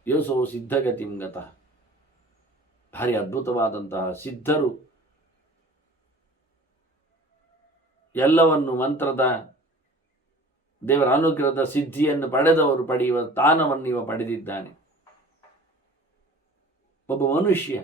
ಯೋಸೌ ಸಿದ್ಧಗತಿಂ ಗತಃ. ಭಾರಿ ಅದ್ಭುತವಾದಂತಹ ಸಿದ್ಧರು, ಎಲ್ಲವನ್ನು ಮಂತ್ರದ ದೇವರ ಅನುಗ್ರಹದ ಸಿದ್ಧಿಯನ್ನು ಪಡೆದವರು ಪಡೆಯುವ ಸ್ಥಾನವನ್ನು ಇವ ಪಡೆದಿದ್ದಾನೆ. ಒಬ್ಬ ಮನುಷ್ಯ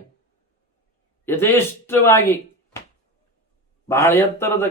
ಯಥೇಷ್ಟವಾಗಿ ಬಹಳ ಎತ್ತರದ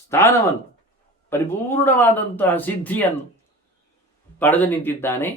ಸ್ಥಾನವನ್ನು, ಪರಿಪೂರ್ಣವಾದಂತಹ ಸಿದ್ಧಿಯನ್ನು ಪಡೆದು ನಿಂತಿದ್ದಾನೆ.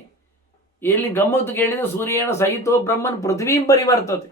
ಎಲ್ಲಿ ಗಮ್ಮತ್ತು ಕೇಳಿದ ಸೂರ್ಯನ ಸಹಿತೋ ಬ್ರಹ್ಮನ್ ಪೃಥ್ವೀಂ ಪರಿವರ್ತತೆ.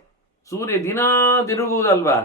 ಸೂರ್ಯ ದಿನಾ ತಿರುಗುವುದಲ್ವಾ,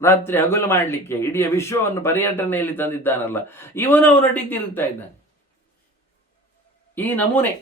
ರಾತ್ರಿ ಹಗಲು ಮಾಡಲಿಕ್ಕೆ ಇಡೀ ವಿಶ್ವವನ್ನು ಪರ್ಯಟನೆಯಲ್ಲಿ ತಂದಿದ್ದಾನಲ್ಲ, ಇವನು ನಟಿ ತಿರುಗ್ತಾ ಇದ್ದಾನೆ. ಈ ನಮೂನೆ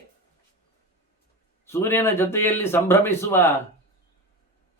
ಸೂರ್ಯನ ಜೊತೆಯಲ್ಲಿ ಸಂಭ್ರಮಿಸುವ,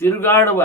ತಿರುಗಾಡುವ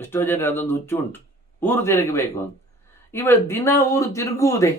ಎಷ್ಟೋ ಜನ ಅದೊಂದು ಹುಚ್ಚು ಉಂಟು, ಊರು ತಿರುಗಬೇಕು ಅಂತ. ಇವ ದಿನ ಊರು ತಿರುಗುವುದೇ,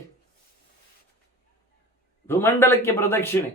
ಭೂಮಂಡಲಕ್ಕೆ ಪ್ರದಕ್ಷಿಣೆ,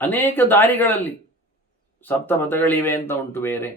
ಅನೇಕ ದಾರಿಗಳಲ್ಲಿ ಸಪ್ತಪಥಗಳಿವೆ ಅಂತ ಉಂಟು ಬೇರೆ.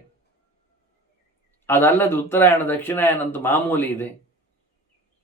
ಅದಲ್ಲದೆ ಉತ್ತರಾಯಣ ದಕ್ಷಿಣಾಯನ ಅಂತೂ ಮಾಮೂಲಿ ಇದೆ.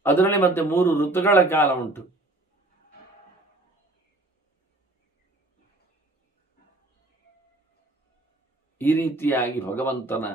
ಅದರಲ್ಲಿ ಮತ್ತೆ 3 ಋತುಗಳ ಕಾಲ ಉಂಟು. ಈ ರೀತಿಯಾಗಿ ಭಗವಂತನ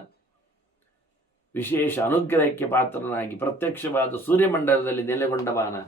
ವಿಶೇಷ ಅನುಗ್ರಹಕ್ಕೆ ಪಾತ್ರನಾಗಿ ಪ್ರತ್ಯಕ್ಷವಾದ ಸೂರ್ಯಮಂಡಲದಲ್ಲಿ ನೆಲೆಗೊಂಡವನ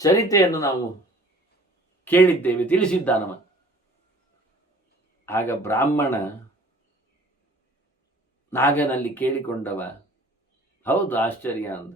ಚರಿತೆಯನ್ನು ನಾವು ಕೇಳಿದ್ದೇವೆ, ತಿಳಿಸಿದ್ದಾನವ. ಆಗ ಬ್ರಾಹ್ಮಣ ನಾಗನಲ್ಲಿ ಕೇಳಿಕೊಂಡವ, ಹೌದು ಆಶ್ಚರ್ಯ ಅಂದ.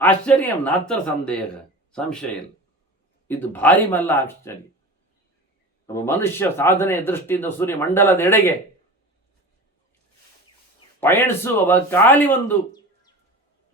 ಆಶ್ಚರ್ಯ ನಾತ್ರ ಸಂಶಯ ಇಲ್ಲ, ಇದು ಭಾರಿ ಮಲ್ಲ ಆಶ್ಚರ್ಯ. ಒಬ್ಬ ಮನುಷ್ಯ ಸಾಧನೆಯ ದೃಷ್ಟಿಯಿಂದ ಸೂರ್ಯಮಂಡಲದೆಡೆಗೆ ಪಯಣಿಸುವ ಖಾಲಿ ಒಂದು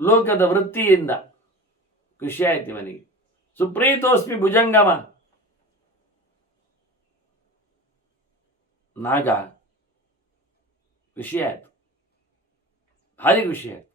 ಲೋಕದ ವೃತ್ತಿಯಿಂದ ಖುಷಿಯಾಯ್ತು ಇವನಿಗೆ. ಸುಪ್ರೀತೋಸ್ಮಿ ಭುಜಂಗಮ. ನಾಗ ಖುಷಿ ಆಯ್ತು, ಭಾರಿ ಖುಷಿ ಆಯ್ತು.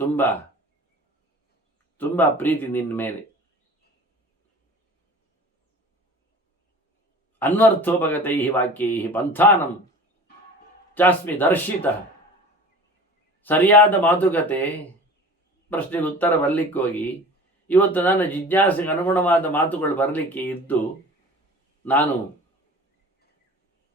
ತುಂಬಾ ತುಂಬಾ ಪ್ರೀತಿ ನಿನ್ನ ಮೇಲೆ. ಅನ್ವರ್ಥೋಪಗತೈ ವಾಕ್ಯೈ ಪಂಥಾನಂ ಚಾಸ್ಮಿ ದರ್ಶಿತ. ಸರಿಯಾದ ಮಾತುಕತೆ, ಪ್ರಶ್ನೆಗೆ ಉತ್ತರ ಬರಲಿಕ್ಕೆ ಹೋಗಿ ಇವತ್ತು ನನ್ನ ಜಿಜ್ಞಾಸೆಗೆ ಅನುಗುಣವಾದ ಮಾತುಗಳು ಬರಲಿಕ್ಕೆ ಇದ್ದು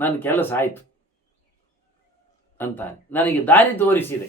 ನನ್ನ ಕೆಲಸ ಆಯಿತು ಅಂತಾನೆ. ನನಗೆ ದಾರಿ ತೋರಿಸಿದೆ,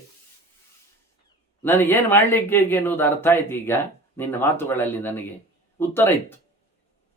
ನನಗೇನು ಮಾಡಲಿಕ್ಕೆ ಎನ್ನುವುದು ಅರ್ಥ ಆಯ್ತು. ಈಗ ನಿನ್ನ ಮಾತುಗಳಲ್ಲಿ ನನಗೆ ಉತ್ತರ ಇತ್ತು.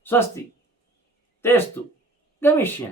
ಸ್ವಸ್ತಿ ತೇಸ್ತು ಗಮಿಷ್ಯ,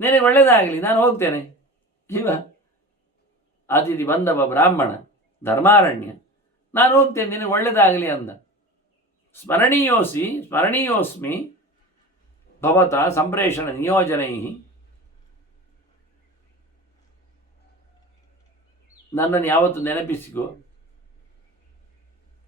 ನಿನಗೆ ಒಳ್ಳೆಯದಾಗಲಿ, ನಾನು ಹೋಗ್ತೇನೆ. ಇವ ಅತಿಥಿ ಬಂದವ ಬ್ರಾಹ್ಮಣ ಧರ್ಮಾರಣ್ಯ, ನಾನು ಹೋಗ್ತೇನೆ, ನಿನಗೆ ಒಳ್ಳೆಯದಾಗಲಿ ಅಂದ. ಸ್ಮರಣೀಯೋಸ್ಮಿ ಭವತ ಸಂಪ್ರೇಷಣ ನಿಯೋಜನೈ. ನನ್ನನ್ನು ಯಾವತ್ತು ನೆನಪಿಸಿಕೋ,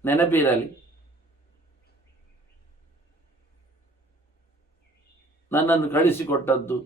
ನೆನಪಿರಲಿ. ನನ್ನನ್ನು ಕಳಿಸಿಕೊಟ್ಟದ್ದು,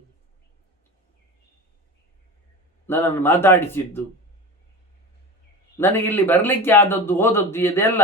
ನನ್ನನ್ನು ಮಾತಾಡಿಸಿದ್ದು, ನನಗಿಲ್ಲಿ ಬರಲಿಕ್ಕೆ ಆದದ್ದು, ಹೋದದ್ದು, ಇದೆಲ್ಲ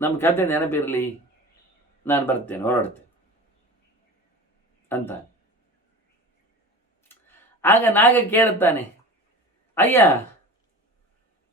ನಮ್ಮ ಕತೆ ನೆನಪಿರಲಿ. ನಾನು ಬರ್ತೇನೆ, ಹೊರಡ್ತೇನೆ ಅಂತ. ಆಗ ನಾಗ ಕೇಳ್ತಾನೆ, ಅಯ್ಯ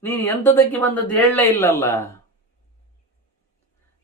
ನೀನು ಎಂಥದಕ್ಕೆ ಬಂದದ್ದು ಹೇಳಲೇ ಇಲ್ಲಲ್ಲ.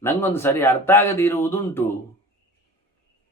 ನಂಗೊಂದು ಸರಿ ಅರ್ಥ ಆಗದೆ ಇರುವುದುಂಟು,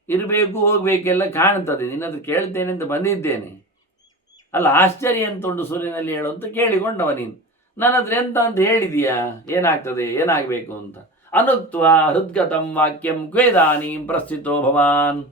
ಇರಬೇಕು ಹೋಗಬೇಕೆಲ್ಲ ಕಾಣ್ತದೆ, ನಿನ್ನದು ಕೇಳ್ತೇನೆ ಅಂತ ಬಂದಿದ್ದೇನೆ. ಅಲ್ಲ ಆಶ್ಚರ್ಯ ಅಂತ ಉಂಟು ಸೂರ್ಯನಲ್ಲಿ ಹೇಳು ಅಂತ ಕೇಳಿಕೊಂಡವ ನೀನು. ನನ್ನ ಹತ್ರ ಎಂತ ಅಂತ ಹೇಳಿದೀಯಾ, ಏನಾಗ್ತದೆ ಏನಾಗಬೇಕು ಅಂತ. ಅನುಕ್ತ್ವ ಹೃದ್ಗತಂ ವಾಕ್ಯಂ ಕ್ವೇದಾನೀಂ ಪ್ರಸ್ಥಿತೋ ಭವಾನ್.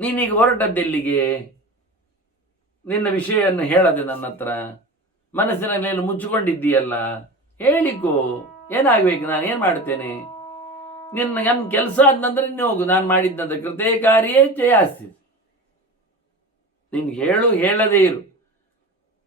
ನೀನೀಗ ಹೊರಟದ್ದೆಲ್ಲಿಗೆ? ನಿನ್ನ ವಿಷಯವನ್ನು ಹೇಳದೆ ನನ್ನ ಹತ್ರ, ಮನಸ್ಸಿನಲ್ಲಿ ಮುಚ್ಚಿಕೊಂಡಿದ್ದೀಯಲ್ಲ, ಹೇಳಿಕೋ, ಏನಾಗಬೇಕು, ನಾನು ಏನು ಮಾಡ್ತೇನೆ? ನನ್ನ ಕೆಲಸ ಆದ್ನಂದ್ರೆ ನೀನು ಹೋಗು, ನಾನು ಮಾಡಿದ್ದಂತ ಕೃತೇ ಕಾರ್ಯೇ ಜಯಾಸ್ತಿ. ನಿನ್ಗೆ ಹೇಳದೇ ಇರು,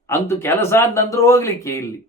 ಅಂತೂ ಕೆಲಸ ಆದ್ನಂದ್ರೆ ಹೋಗ್ಲಿಕ್ಕೆ ಇಲ್ಲಿ,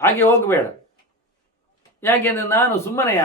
ಹಾಗೆ ಹೋಗಬೇಡ. ಯಾಕೆಂದ್ರೆ ನಾನು ಸುಮ್ಮನೆಯ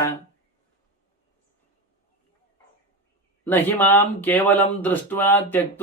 ನಹಿಮಾಂ ಕೇವಲಂ ದೃಷ್ಟ ತ್ಯಕ್ತ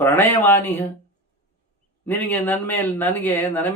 ಪ್ರಣಯವಾನಿಹ. ನಿನಗೆ ನನ್ನ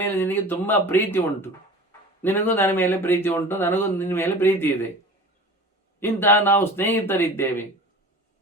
ಮೇಲೆ ನಿನಗೆ ತುಂಬ ಪ್ರೀತಿ ಉಂಟು, ನಿನಗೂ ನನ್ನ ಮೇಲೆ ಪ್ರೀತಿ ಉಂಟು, ನನಗೂ ನಿನ್ನ ಮೇಲೆ ಪ್ರೀತಿ ಇದೆ. ಇಂತಹ ನಾವು ಸ್ನೇಹಿತರಿದ್ದೇವೆ.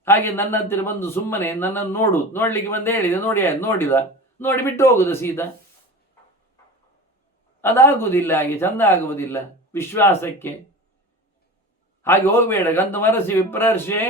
ಹಾಗೆ ನನ್ನ ಹತ್ತಿರ ಬಂದು ಸುಮ್ಮನೆ ನನ್ನನ್ನು ನೋಡಲಿಕ್ಕೆ ಬಂದು ಹೇಳಿದೆ, ನೋಡಿದ, ನೋಡಿ ಬಿಟ್ಟು ಹೋಗುದು ಸೀದಾ. ಅದಾಗುವುದಿಲ್ಲ, ಹಾಗೆ ಚಂದ ಆಗುವುದಿಲ್ಲ ವಿಶ್ವಾಸಕ್ಕೆ. ಹಾಗೆ ಹೋಗಬೇಡ. ಗಂಧ ಮರಸಿ ವಿಪ್ರರ್ಷೆ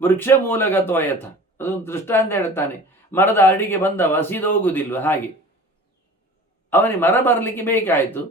ವೃಕ್ಷ ಮೂಲಗತೋ ಯಥ. ಅದೊಂದು ದೃಷ್ಟಾಂತ ಹೇಳ್ತಾನೆ. ಮರದ ಅಡಿಗೆ ಬಂದವ ಹಸಿದೋಗುವುದಿಲ್ವ ಹಾಗೆ. ಅವನಿಗೆ ಮರ ಬರಲಿಕ್ಕೆ ಬೇಕಾಯಿತು.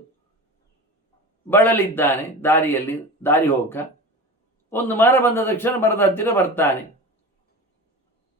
ಬಳಲಿದ್ದಾನೆ ದಾರಿಯಲ್ಲಿ, ದಾರಿ ಹೋಗ ಒಂದು ಮರ ಬಂದ ತಕ್ಷಣ ಮರದ ಹತ್ತಿರ ಬರ್ತಾನೆ.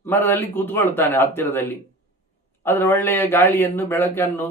ಮರದಲ್ಲಿ ಕೂತ್ಕೊಳ್ತಾನೆ ಹತ್ತಿರದಲ್ಲಿ. ಅದರ ಒಳ್ಳೆಯ ಗಾಳಿಯನ್ನು, ಬೆಳಕನ್ನು,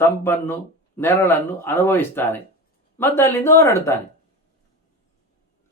ತಂಪನ್ನು, ನೆರಳನ್ನು ಅನುಭವಿಸ್ತಾನೆ. ಮತ್ತೆ ಅಲ್ಲಿಂದ ಹೊರಡ್ತಾನೆ.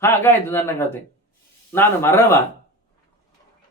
ಹಾಗಾಯಿತು ನನ್ನ ಕತೆ. ನಾನು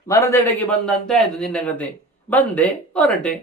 ಮರದೆಡೆಗೆ ಬಂದಂತೆ ಆಯಿತು ನಿನ್ನ ಕತೆ. ಬಂದೆ, ಹೊರಟೆ.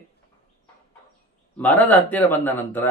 ಮರದ ಹತ್ತಿರ ಬಂದ ನಂತರ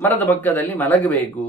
ಮರದ ಪಕ್ಕದಲ್ಲಿ ಮಲಗಬೇಕು,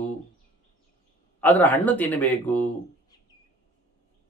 ಅದರ ಹಣ್ಣು ತಿನ್ನಬೇಕು.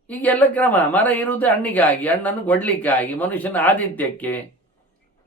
ಈಗೆಲ್ಲ ಕ್ರಮ. ಮರ ಇರುವುದು ಹಣ್ಣಿಗಾಗಿ, ಹಣ್ಣನ್ನು ಕೊಡ್ಲಿಕ್ಕಾಗಿ, ಮನುಷ್ಯನ ಆದಿತ್ಯಕ್ಕೆ.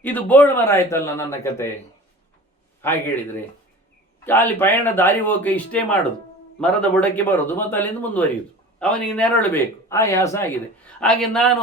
ಇದು ಬೋಳು ಮರ ಆಯ್ತಲ್ಲ ನನ್ನ ಕತೆ. ಹಾಗೆ ಹೇಳಿದರೆ ಖಾಲಿ ಪಯಣ ದಾರಿ ಹೋಗಕ್ಕೆ ಇಷ್ಟೇ ಮಾಡೋದು. ಮರದ ಬುಡಕ್ಕೆ ಬರೋದು ಮತ್ತು ಅಲ್ಲಿಂದ ಮುಂದುವರಿಯುವುದು. ಅವನಿಗೆ ನೆರಳು ಬೇಕು, ಆಯಾಸ ಆಗಿದೆ. ಹಾಗೆ ನಾನು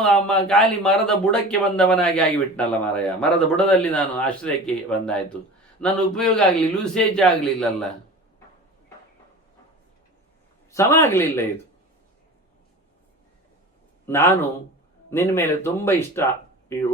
ಖಾಲಿ ಮರದ ಬುಡಕ್ಕೆ ಬಂದವನಾಗಿ ಆಗಿಬಿಟ್ನಲ್ಲ ಮಾರಾಯ. ಮರದ ಬುಡದಲ್ಲಿ ನಾನು ಆಶ್ರಯಕ್ಕೆ ಬಂದಾಯಿತು. ನನ್ನ ಉಪಯೋಗ ಆಗಲಿ, ಲೂಸೇಜ್ ಆಗಲಿಲ್ಲಲ್ಲ, ಸಮ ಆಗಲಿಲ್ಲ. ಇದು ನಾನು ನಿನ್ನ ಮೇಲೆ ತುಂಬ ಇಷ್ಟ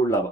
ಉಳ್ಳವ.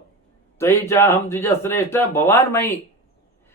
ತ್ವಯಿಚಾಹಂ ದ್ವಿಜಶ್ರೇಷ್ಠ ಭವಾನ್ ಮೈ.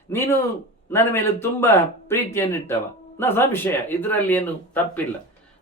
ನೀನು ನನ್ನ ಮೇಲೆ ತುಂಬ ಪ್ರೀತಿಯನ್ನಿಟ್ಟವ, ನ ಸಂಶಯ, ಇದರಲ್ಲಿ ಏನು ತಪ್ಪಿಲ್ಲ.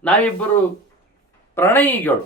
ನಾವಿಬ್ಬರು ಪ್ರಣಯಿಗಳು,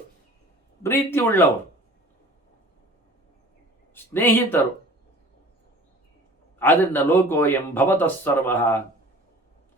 ಪ್ರೀತಿ ಉಳ್ಳವರು, ಸ್ನೇಹಿತರು. ಆದ್ದರಿಂದ ಲೋಕೋಯಂ ಭವತಃ ಸರ್ವಃ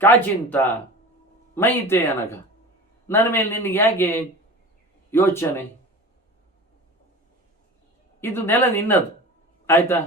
ಕಾಚಿಂತ ಮೈತೆ ಅನಗ. ನನ್ನ ಮೇಲೆ ನಿನಗೆ ಯಾಕೆ ಯೋಚನೆ? ಇದು ನೆಲ ನಿನ್ನದು, ಆಯ್ತಾ?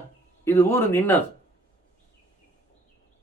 ಇದು ಊರು ನಿನ್ನದು.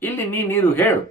ಇಲ್ಲಿ ನೀರು ಹೇಳು.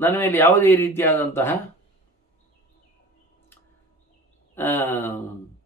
ನನ್ನ ಮೇಲೆ ಯಾವುದೇ ರೀತಿಯಾದಂತಹ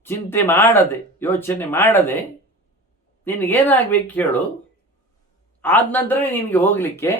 ಚಿಂತೆ ಮಾಡದೆ, ಯೋಚನೆ ಮಾಡದೆ ನಿನಗೇನಾಗಬೇಕು ಹೇಳು. ಆದ ನಂತರವೇ ನಿನಗೆ ಹೋಗಲಿಕ್ಕೆ.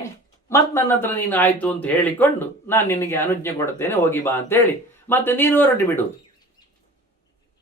ಮತ್ತು ನನ್ನ ಹತ್ರ ನೀನು ಆಯಿತು ಅಂತ ಹೇಳಿಕೊಂಡು ನಾನು ನಿನಗೆ ಅನುಜ್ಞೆ ಕೊಡ್ತೇನೆ, ಹೋಗಿ ಬಾ ಅಂತೇಳಿ ಮತ್ತೆ ನೀನು ಹೊರಟು ಬಿಡುವುದು.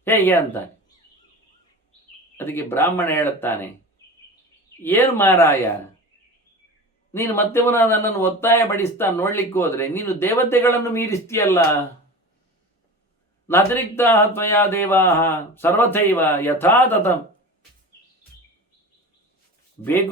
ಹೇಗೆ ಅಂತಾನೆ. ಅದಕ್ಕೆ ಬ್ರಾಹ್ಮಣ ಹೇಳುತ್ತಾನೆ, ಏನು ಮಾರಾಯ, ನೀನು ಮತ್ತೆ ಪುನಃ ನನ್ನನ್ನು ಒತ್ತಾಯ ಪಡಿಸ್ತಾ ನೋಡ್ಲಿಕ್ಕೆ ಹೋದರೆ ನೀನು ದೇವತೆಗಳನ್ನು ಮೀರಿಸ್ತೀಯಲ್ಲ. ನತಿರಿಕ್ತ ತ್ವಯಾ ದೇವಾ ಸರ್ವಥೈವ ಯಥಾ ತಥಂ.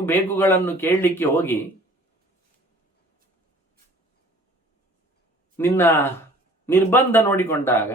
ಬೇಕುಗಳನ್ನು ಕೇಳಲಿಕ್ಕೆ ಹೋಗಿ ನಿನ್ನ ನಿರ್ಬಂಧ ನೋಡಿಕೊಂಡಾಗ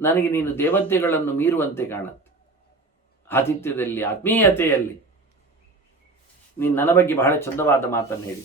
ನನಗೆ ನೀನು ದೇವತೆಗಳನ್ನು ಮೀರುವಂತೆ ಕಾಣುತ್ತೆ. ಆತಿಥ್ಯದಲ್ಲಿ, ಆತ್ಮೀಯತೆಯಲ್ಲಿ ನೀನು ನನ್ನ ಬಗ್ಗೆ ಬಹಳ ಚಂದವಾದ ಮಾತನ್ನು ಹೇಳಿ.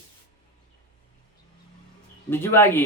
ನಿಜವಾಗಿ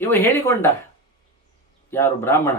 ಇವ ಹೇಳಿಕೊಂಡ, ಯಾರು ಬ್ರಾಹ್ಮಣ,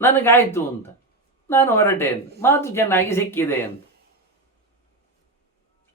ನನಗಾಯಿತು ಅಂತ, ನಾನು ಹೊರಟೆ ಅಂತ, ಮಾತು ಚೆನ್ನಾಗಿ ಸಿಕ್ಕಿದೆ ಅಂತ.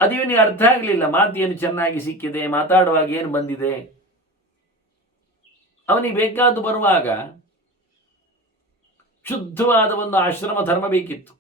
ಅದು ಇವನಿಗೆ ಅರ್ಥ ಆಗಲಿಲ್ಲ. ಮಾತು ಏನು ಚೆನ್ನಾಗಿ ಸಿಕ್ಕಿದೆ, ಮಾತಾಡುವಾಗ ಏನು ಬಂದಿದೆ. ಅವನಿಗೆ ಬೇಕಾದ್ದು ಬರುವಾಗ ಶುದ್ಧವಾದ ಒಂದು ಆಶ್ರಮ ಧರ್ಮ ಬೇಕಿತ್ತು.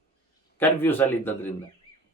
ಕನ್ಫ್ಯೂಸ್ ಅಲ್ಲಿದ್ದದ್ರಿಂದ,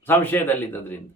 ಸಂಶಯದಲ್ಲಿದ್ದದ್ರಿಂದ.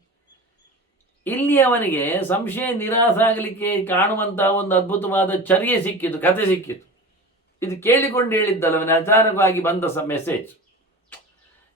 ಇಲ್ಲಿ ಅವನಿಗೆ ಸಂಶಯ ನಿರಾಸ ಆಗಲಿಕ್ಕೆ ಕಾಣುವಂತಹ ಒಂದು ಅದ್ಭುತವಾದ ಚರ್ಯೆ ಸಿಕ್ಕಿತು, ಕಥೆ ಸಿಕ್ಕಿತು. ಇದು ಕೇಳಿಕೊಂಡು ಹೇಳಿದ್ದಲ್ಲ, ಅವನ ಅಚಾನಕವಾಗಿ ಬಂದ ಮೆಸೇಜ್.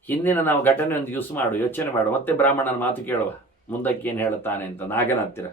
ಹಿಂದಿನ ನಾವು ಘಟನೆ ಒಂದು ಯೂಸ್ ಮಾಡು, ಯೋಚನೆ ಮಾಡು, ಮತ್ತೆ ಬ್ರಾಹ್ಮಣನ ಮಾತು ಕೇಳುವ, ಮುಂದಕ್ಕೆ ಏನು ಹೇಳುತ್ತಾನೆ ಅಂತ ನಾಗನ ಹತ್ತಿರ.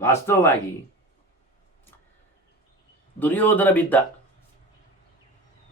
ವಾಸ್ತವವಾಗಿ ದುರ್ಯೋಧನ ಬಿದ್ದ,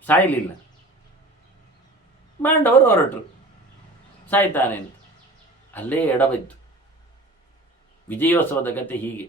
ಸಾಯಲಿಲ್ಲ. ಪಾಂಡವರು ಹೊರಟರು, ಸಾಯ್ತಾನೆ ಅಂತ. ಅಲ್ಲೇ ಎಡಬಿತ್ತು. ವಿಜಯೋತ್ಸವದ ಕತೆ ಹೀಗೆ.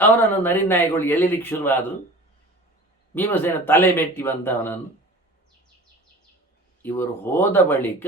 ಅವನನ್ನು ನರಿನಾಯಿಗಳು ಎಳಿಲಿಕ್ಕೆ ಶುರುವಾದರು. ಭೀಮಸೇನ ತಲೆ ಮೆಟ್ಟಿ ಬಂದ ಅವನನ್ನು. ಇವರು ಹೋದ ಬಳಿಕ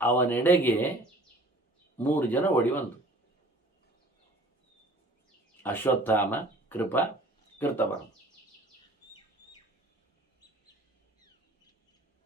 ಅವನೆಡೆಗೆ 3 ಜನ ಓಡಿ ಬಂದರು. ಅಶ್ವತ್ಥಾಮ, ಕೃಪ, ಕೃತವರ್ಮ.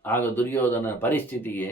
ಆಗ ದುರ್ಯೋಧನ ಪರಿಸ್ಥಿತಿಗೆ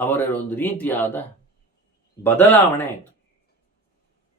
ಅವರ ಒಂದು ರೀತಿಯಾದ ಬದಲಾವಣೆ ಆಯಿತು.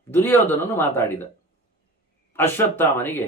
ದುರ್ಯೋಧನನು ಮಾತಾಡಿದ, ಅಶ್ವತ್ಥಾಮನಿಗೆ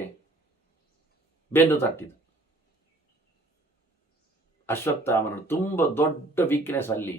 ಬೆನ್ನು ತಟ್ಟಿದ. ಅಶ್ವತ್ಥಾಮನ ತುಂಬ ದೊಡ್ಡ ವೀಕ್ನೆಸ್ ಅಲ್ಲಿ.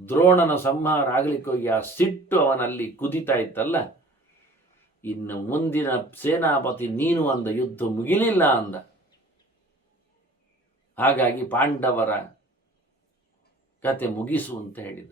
ದ್ರೋಣನ ಸಂಹಾರ ಆಗಲಿಕ್ಕೆ ಹೋಗಿ ಆ ಸಿಟ್ಟು ಅವನಲ್ಲಿ ಕುದಿತಾ ಇತ್ತಲ್ಲ. ಇನ್ನು ಮುಂದಿನ ಸೇನಾಪತಿ ನೀನು ಅಂದ, ಯುದ್ಧ ಮುಗಿಲಿಲ್ಲ ಅಂದ. ಹಾಗಾಗಿ ಪಾಂಡವರ ಕತೆ ಮುಗಿಸು ಅಂತ ಹೇಳಿದ.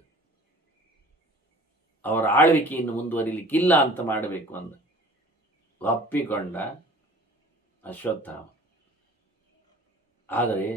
ಅವರ ಆಳ್ವಿಕೆಯನ್ನು ಮುಂದುವರಿಲಿಕ್ಕಿಲ್ಲ ಅಂತ ಮಾಡಬೇಕು ಅಂದ. ಒಪ್ಪಿಕೊಂಡ ಅಶ್ವತ್ಥಾಮ. ಆದರೆ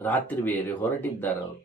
ರಾತ್ರಿ ಬೇರೆ ಹೊರಟಿದ್ದಾರೆ ಅವರು.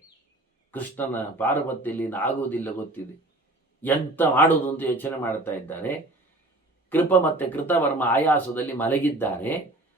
ಕೃಷ್ಣನ ಪಾರ್ವತಿಯಲ್ಲಿ ಆಗುವುದಿಲ್ಲ ಗೊತ್ತಿದೆ, ಎಂತ ಮಾಡುವುದು ಅಂತ ಯೋಚನೆ ಮಾಡ್ತಾ ಇದ್ದಾರೆ. ಕೃಪ ಮತ್ತು ಕೃತವರ್ಮ ಆಯಾಸದಲ್ಲಿ ಮಲಗಿದ್ದಾರೆ.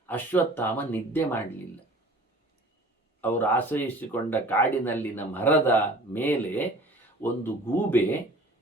ಅಶ್ವತ್ಥಾಮ ನಿದ್ದೆ ಮಾಡಲಿಲ್ಲ. ಅವರು ಆಶ್ರಯಿಸಿಕೊಂಡ ಕಾಡಿನಲ್ಲಿನ ಮರದ ಮೇಲೆ ಒಂದು ಗೂಬೆ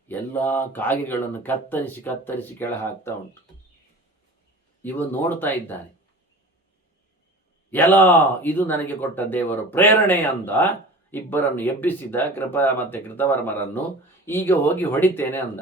ಎಲ್ಲ ಕಾಗೆಗಳನ್ನು ಕತ್ತರಿಸಿ ಕತ್ತರಿಸಿ ಕೆಳ ಹಾಕ್ತಾ ಉಂಟು. ಇವ ನೋಡ್ತಾ ಇದ್ದಾನೆ. ಎಲ್ಲ ಇದು ನನಗೆ ಕೊಟ್ಟ ದೇವರು ಪ್ರೇರಣೆ ಅಂದ. ಇಬ್ಬರನ್ನು ಎಬ್ಬಿಸಿದ ಕೃಪ ಮತ್ತು ಕೃತವರ್ಮರನ್ನು. ಈಗ ಹೋಗಿ ಹೊಡಿತೇನೆ ಅಂದ.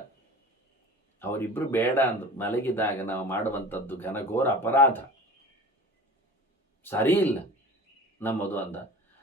ಅವರಿಬ್ಬರು ಬೇಡ ಅಂದರು. ಮಲಗಿದಾಗ ನಾವು ಮಾಡುವಂಥದ್ದು ಘನಘೋರ ಅಪರಾಧ, ಸರಿ ಇಲ್ಲ ನಮ್ಮದು ಅಂದ.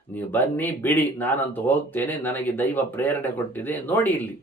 ನೀವು ಬನ್ನಿ ಬಿಡಿ, ನಾನಂತೂ ಹೋಗ್ತೇನೆ, ನನಗೆ ದೈವ ಪ್ರೇರಣೆ ಕೊಟ್ಟಿದೆ. ನೋಡಿ ಇಲ್ಲಿ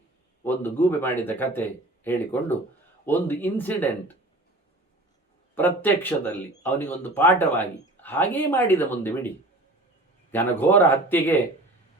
ಒಂದು ಗೂಬೆ ಮಾಡಿದ ಕತೆ ಹೇಳಿಕೊಂಡು ಒಂದು ಇನ್ಸಿಡೆಂಟ್ ಪ್ರತ್ಯಕ್ಷದಲ್ಲಿ ಅವನಿಗೊಂದು ಪಾಠವಾಗಿ ಹಾಗೇ ಮಾಡಿದ. ಮುಂದೆ ಬಿಡಿ, ಘನಘೋರ ಹತ್ಯೆಗೆ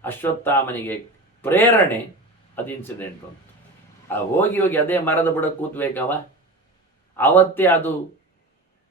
ಅಶ್ವತ್ಥಾಮನಿಗೆ ಪ್ರೇರಣೆ ಅದು ಇನ್ಸಿಡೆಂಟ್ ಅಂತ. ಹೋಗಿ ಹೋಗಿ ಅದೇ ಮರದ ಬುಡ ಕೂತ್ಬೇಕವ, ಅವತ್ತೇ ಅದು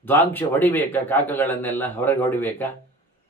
ದ್ವಾಂಶ ಹೊಡಿಬೇಕಾ, ಕಾಕಗಳನ್ನೆಲ್ಲ ಹೊರಗೆ ಹೊಡಿಬೇಕಾ,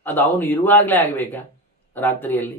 ಅದು ಅವನು ಇರುವಾಗಲೇ ಆಗಬೇಕಾ ರಾತ್ರಿಯಲ್ಲಿ?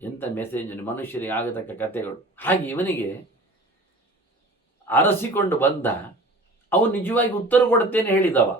ಎಂಥ ಮೆಸೇಜ್ ಮನುಷ್ಯರಿಗೆ ಆಗತಕ್ಕ ಕಥೆಗಳು. ಹಾಗೆ ಇವನಿಗೆ ಅರಸಿಕೊಂಡು ಬಂದ. ಅವನು ನಿಜವಾಗಿ ಉತ್ತರ ಕೊಡುತ್ತೇನೆ ಹೇಳಿದವ.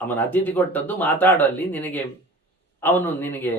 ಅವನ ಅತಿಥಿ ಕೊಟ್ಟದ್ದು ಮಾತಾಡಲ್ಲಿ ನಿನಗೆ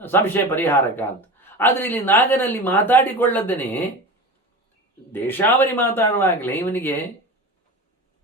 ಸಂಶಯ ಪರಿಹಾರಕ ಅಂತ. ಆದರೆ ಇಲ್ಲಿ ನಾಗನಲ್ಲಿ ಮಾತಾಡಿಕೊಳ್ಳದೇನೆ ದೇಶಾವರಿ ಮಾತಾಡುವಾಗಲೇ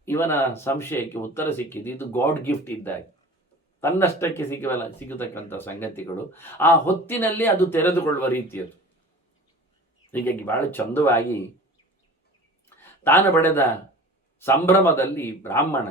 ಇವನ ಸಂಶಯಕ್ಕೆ ಉತ್ತರ ಸಿಕ್ಕಿದ್ದು. ಇದು ಗಾಡ್ ಗಿಫ್ಟ್ ಇದ್ದಾಗೆ, ತನ್ನಷ್ಟಕ್ಕೆ ಸಿಗತಕ್ಕಂಥ ಸಂಗತಿಗಳು ಆ ಹೊತ್ತಿನಲ್ಲಿ ಅದು ತೆರೆದುಕೊಳ್ಳುವ ರೀತಿಯದು. ಹೀಗಾಗಿ ಬಹಳ ಚಂದವಾಗಿ ತಾನು ಪಡೆದ ಸಂಭ್ರಮದಲ್ಲಿ ಬ್ರಾಹ್ಮಣ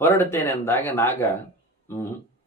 ಹೊರಡುತ್ತೇನೆ ಅಂದಾಗ ನಾಗ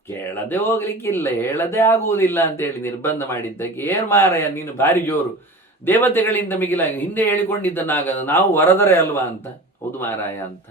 ಕೇಳದೆ ಹೋಗ್ಲಿಕ್ಕಿಲ್ಲ, ಹೇಳದೆ ಆಗುವುದಿಲ್ಲ ಅಂತೇಳಿ ನಿರ್ಬಂಧ ಮಾಡಿದ್ದಕ್ಕೆ, ಏನ್ ಮಾರಾಯ ನೀನು ಭಾರಿ ಜೋರು, ದೇವತೆಗಳಿಂದ ಮಿಗಿಲ ಹಿಂದೆ ಹೇಳಿಕೊಂಡಿದ್ದ ನಾಗ ನಾವು ವರದರೆ ಅಲ್ವಾ ಅಂತ. ಹೌದು ಮಾರಾಯ ಅಂತ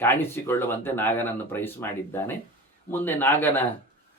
ಕಾಣಿಸಿಕೊಳ್ಳುವಂತೆ ನಾಗನನ್ನು ಪ್ರೈಸ್ ಮಾಡಿದ್ದಾನೆ. ಮುಂದೆ ನಾಗನ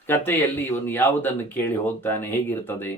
ಕಥೆಯಲ್ಲಿ ಇವನು ಯಾವುದನ್ನು ಕೇಳಿ ಹೋಗ್ತಾನೆ, ಹೇಗಿರ್ತದೆ,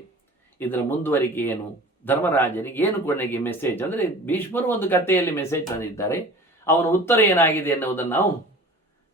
ಇದರ ಮುಂದುವರಿಕೆ ಏನು, ಧರ್ಮರಾಜನಿಗೆ ಏನು ಕೊನೆಗೆ ಮೆಸೇಜ್ ಅಂದರೆ ಭೀಷ್ಮರು ಒಂದು ಕಥೆಯಲ್ಲಿ ಮೆಸೇಜ್ ತಂದಿದ್ದಾರೆ, ಅವನ ಉತ್ತರ ಏನಾಗಿದೆ ಎನ್ನುವುದನ್ನು ನಾವು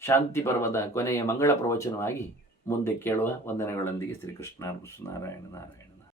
ಶಾಂತಿ ಪರ್ವದ ಕೊನೆಯ ಮಂಗಳ ಪ್ರವಚನವಾಗಿ ಮುಂದೆ ಕೇಳುವ. ವಂದನೆಗಳೊಂದಿಗೆ ಶ್ರೀಕೃಷ್ಣ ನಾರಾಯಣ ನಾರಾಯಣ.